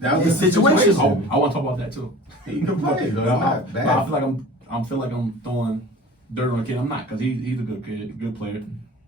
that was It's his situational. situation. I want to talk about that too. He can play. Though. But I Not bad. feel like I feel like I'm throwing dirt on the kid. I'm not, because he's a good kid, good player.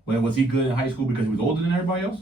But was he good in high school because he was older than everybody else?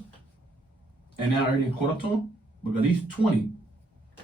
And now everything caught up to him? Because he's 20.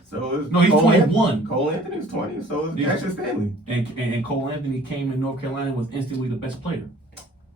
So it's No, he's Cole 21. Cole Anthony's 20, so it's Yeah. Cassius Stanley. And Cole Anthony came in North Carolina and was instantly the best player.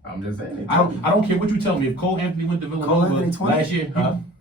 I'm just saying. I don't care what you tell me. If Cole Anthony went to Cole Villanova Anthony 20? last year,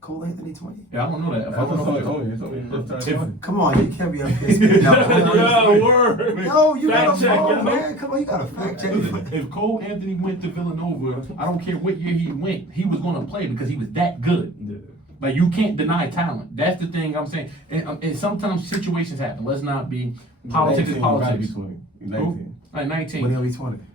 Cole Anthony 20. yeah, I don't know that. If I That's don't what know I if- told you. You told me he just turned 20. Come on, you can't be up here speaking out. Yeah, word. Yo, you Fact got a check, phone, yo. man. Come on, you got a fact check. If Cole Anthony went to Villanova, I don't care what year he went, he was going to play because he was that good. Yeah. Like, you can't deny talent. That's the thing I'm saying. And sometimes situations happen. Let's not be politics is 19, he'll politics. be 20. He's 19. Like 19. When he'll be 20.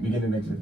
Beginning next year.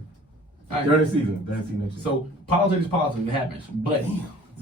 All right. During the season next year. So politics is politics. It happens. But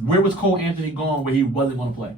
where was Cole Anthony going where he wasn't going to play?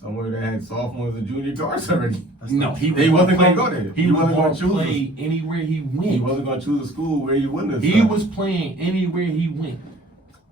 Somewhere that had sophomores and junior guards already. No, he They wasn't gonna go there. He He wasn't wasn't going gonna to choose play anywhere he He went. wasn't going to choose a school where he wouldn't have He started. was playing anywhere he went.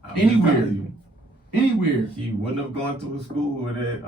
I'm just anywhere. telling you. Anywhere. He wouldn't have gone to a school where they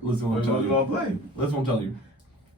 Listen what where I'm he telling was you. going to play. Listen what I'm telling you.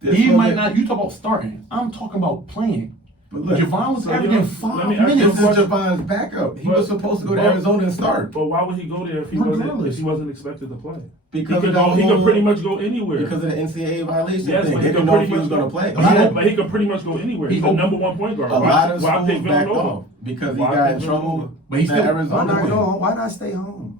This He was might it. not. You talk about starting. I'm talking about playing. But look, Javon was so averaging let 5 me ask you minutes. this is Javon's backup. He was supposed to go to but- Arizona and start. But why would he go there if he Regardless. wasn't expected to play? Because he of could, the he could whole- pretty much go anywhere. Because of the NCAA violation Yes, thing. but They he didn't could know pretty if he was much going to play. But he could pretty much go anywhere. He's the number one point guard. A lot of Why schools pick backed Villanova? off because he Why got pick in Villanova? trouble. But he that still- Why Arizona not win. go home? Why not stay home?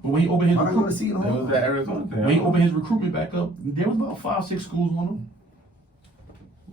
But when he opened his Why not go to recruitment, see That was home? that Arizona thing. when he opened his recruitment back up, there was about 5-6 schools on him.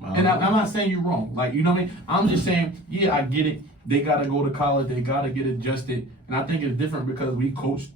And I'm not saying you're wrong. Like, you know what I mean? I'm just saying, yeah, I get it. They got to go to college. They got to get adjusted. And I think it's different because we coached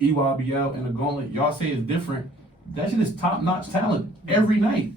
EYBL and the Gauntlet. Y'all say it's different. That shit is top-notch talent every night.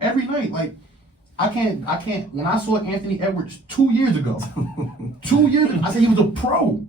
Every night. Like, I can't. When I saw Anthony Edwards 2 years ago, 2 years ago, I said he was a pro.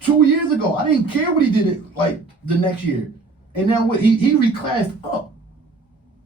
2 years ago, I didn't care what he did like the next year. And now what? He reclassed up.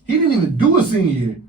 He didn't even do a senior year.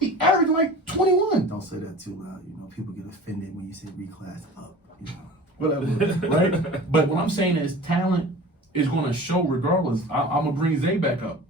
He averaged like 21. Don't say that too loud. You know, people get offended when you say reclass up. You know. Whatever, right? But what I'm saying is talent is going to show regardless. I'm going to bring Zay back up.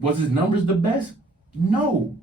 Was his numbers the best? No.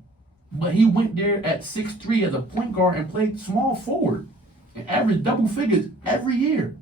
But he went there at 6'3" as a point guard and played small forward and averaged double figures every year.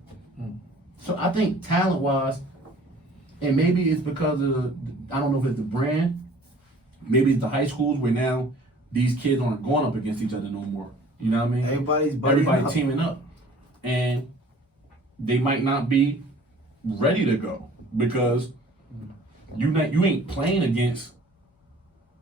So I think talent-wise, and maybe it's because of, I don't know if it's the brand, maybe it's the high schools where now these kids aren't going up against each other no more. You know what I mean? Everybody's buddying Everybody up. teaming up. And they might not be ready to go because you ain't playing against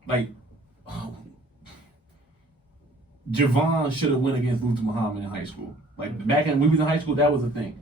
like Javon should have went against Luther Muhammad in high school. Like back when we was in high school, that was a thing.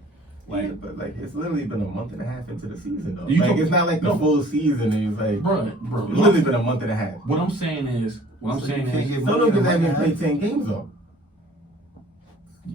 Like, Yeah, but like it's literally been a month and a half into the season though. You Like talk- it's not like the no. full season. And it's like bro, it's literally been a month and a half. what I'm saying is, So you can't get Some money of them in a haven't month played and a half? 10 games though.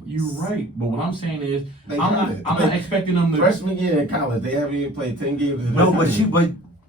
you're right. But what I'm saying is, They I'm got it. not expecting them to. Freshman year in college, they haven't even played 10 games. in No, the but season.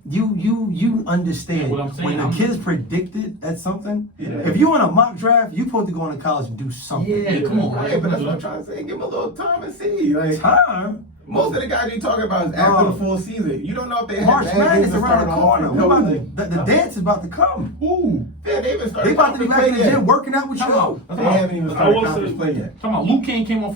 you understand What I'm saying, when the I'm- kid's predicted at something. Yeah. If you in a mock draft, you supposed to go into college and do something. Yeah, come on, Right, but that's what I'm trying to say. Give him a little time and see. Like Time. most of the guys you talking about is after the full season. You don't know if they have March bad Madness games to around start the off. corner. We No, about to, like, the dance is about to come. Ooh. yeah, they even started. They about to be back in the yet. gym working out with Come you. on. They haven't even I started will conference say- play yet. Come on, Luke King came off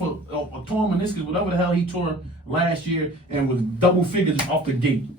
a torn meniscus, whatever the hell he tore last year, and was double figures off the gate.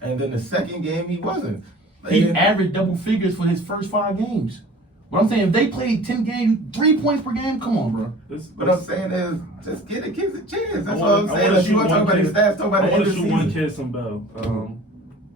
And then the second game he wasn't. He And- averaged double figures for his first 5 games. What I'm saying, if they played 10 games, 3 points per game, come on, bro. What I'm saying is, just give the kids a chance. That's I what wanna- I'm I saying. wanna If you shoot want to talk one about kid- these stats, talk about I the want end to of the shoot one season. kid some bell.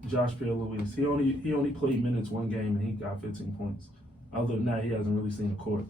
Josh Pierre-Louis. He only played minutes one game and he got 15 points. Other than that, he hasn't really seen the court.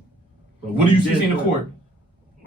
But What do you he did see in the play- court?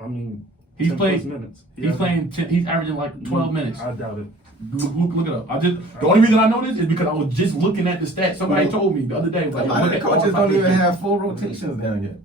I mean, He's 10 played- plus minutes. He He's hasn't- playing 10, he's averaging like 12 minutes. I doubt it. Look it up. The only reason I know this is because I was just looking at the stats. Somebody told me the other day. A Like, lot of look the at all coaches time don't even games. have full rotations down yet.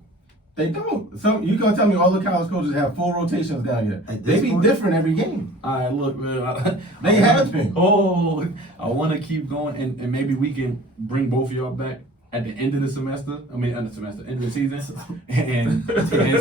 They don't. Some you gonna tell me all the college coaches have full rotations down yet? At They this be point? different every game. All right, look, man. They have been. Oh, I want to keep going, and maybe we can bring both of y'all back at the end of the semester. I mean, end of the semester, end of the season, and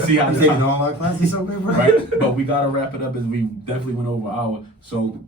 see how You this. taking online classes so good, bro? Right, but we gotta wrap it up as we definitely went over an hour. So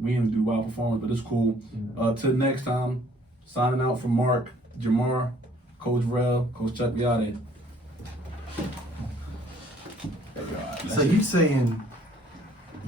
we didn't do wild performance, but it's cool. Till next time, signing out from Mark, Jamar, Coach Rel, Coach Chuck. We out here. So you saying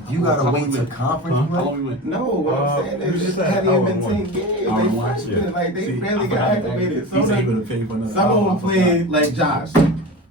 you gotta How wait long we to went? conference How play? long we went? No, what I'm saying we is just it's said hadn't even hour been one. 10 games. Hour They one, freshmen, yeah. like they See, barely I got forgot activated. He's Some able of to pay for another some of hour. them played like Josh.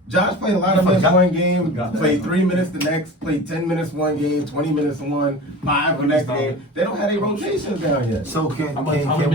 Josh played a lot of minutes one game, played 3 minutes the next, played 10 minutes one game, 20 minutes one, 5 the next game. They don't have any rotations down yet. So I'm can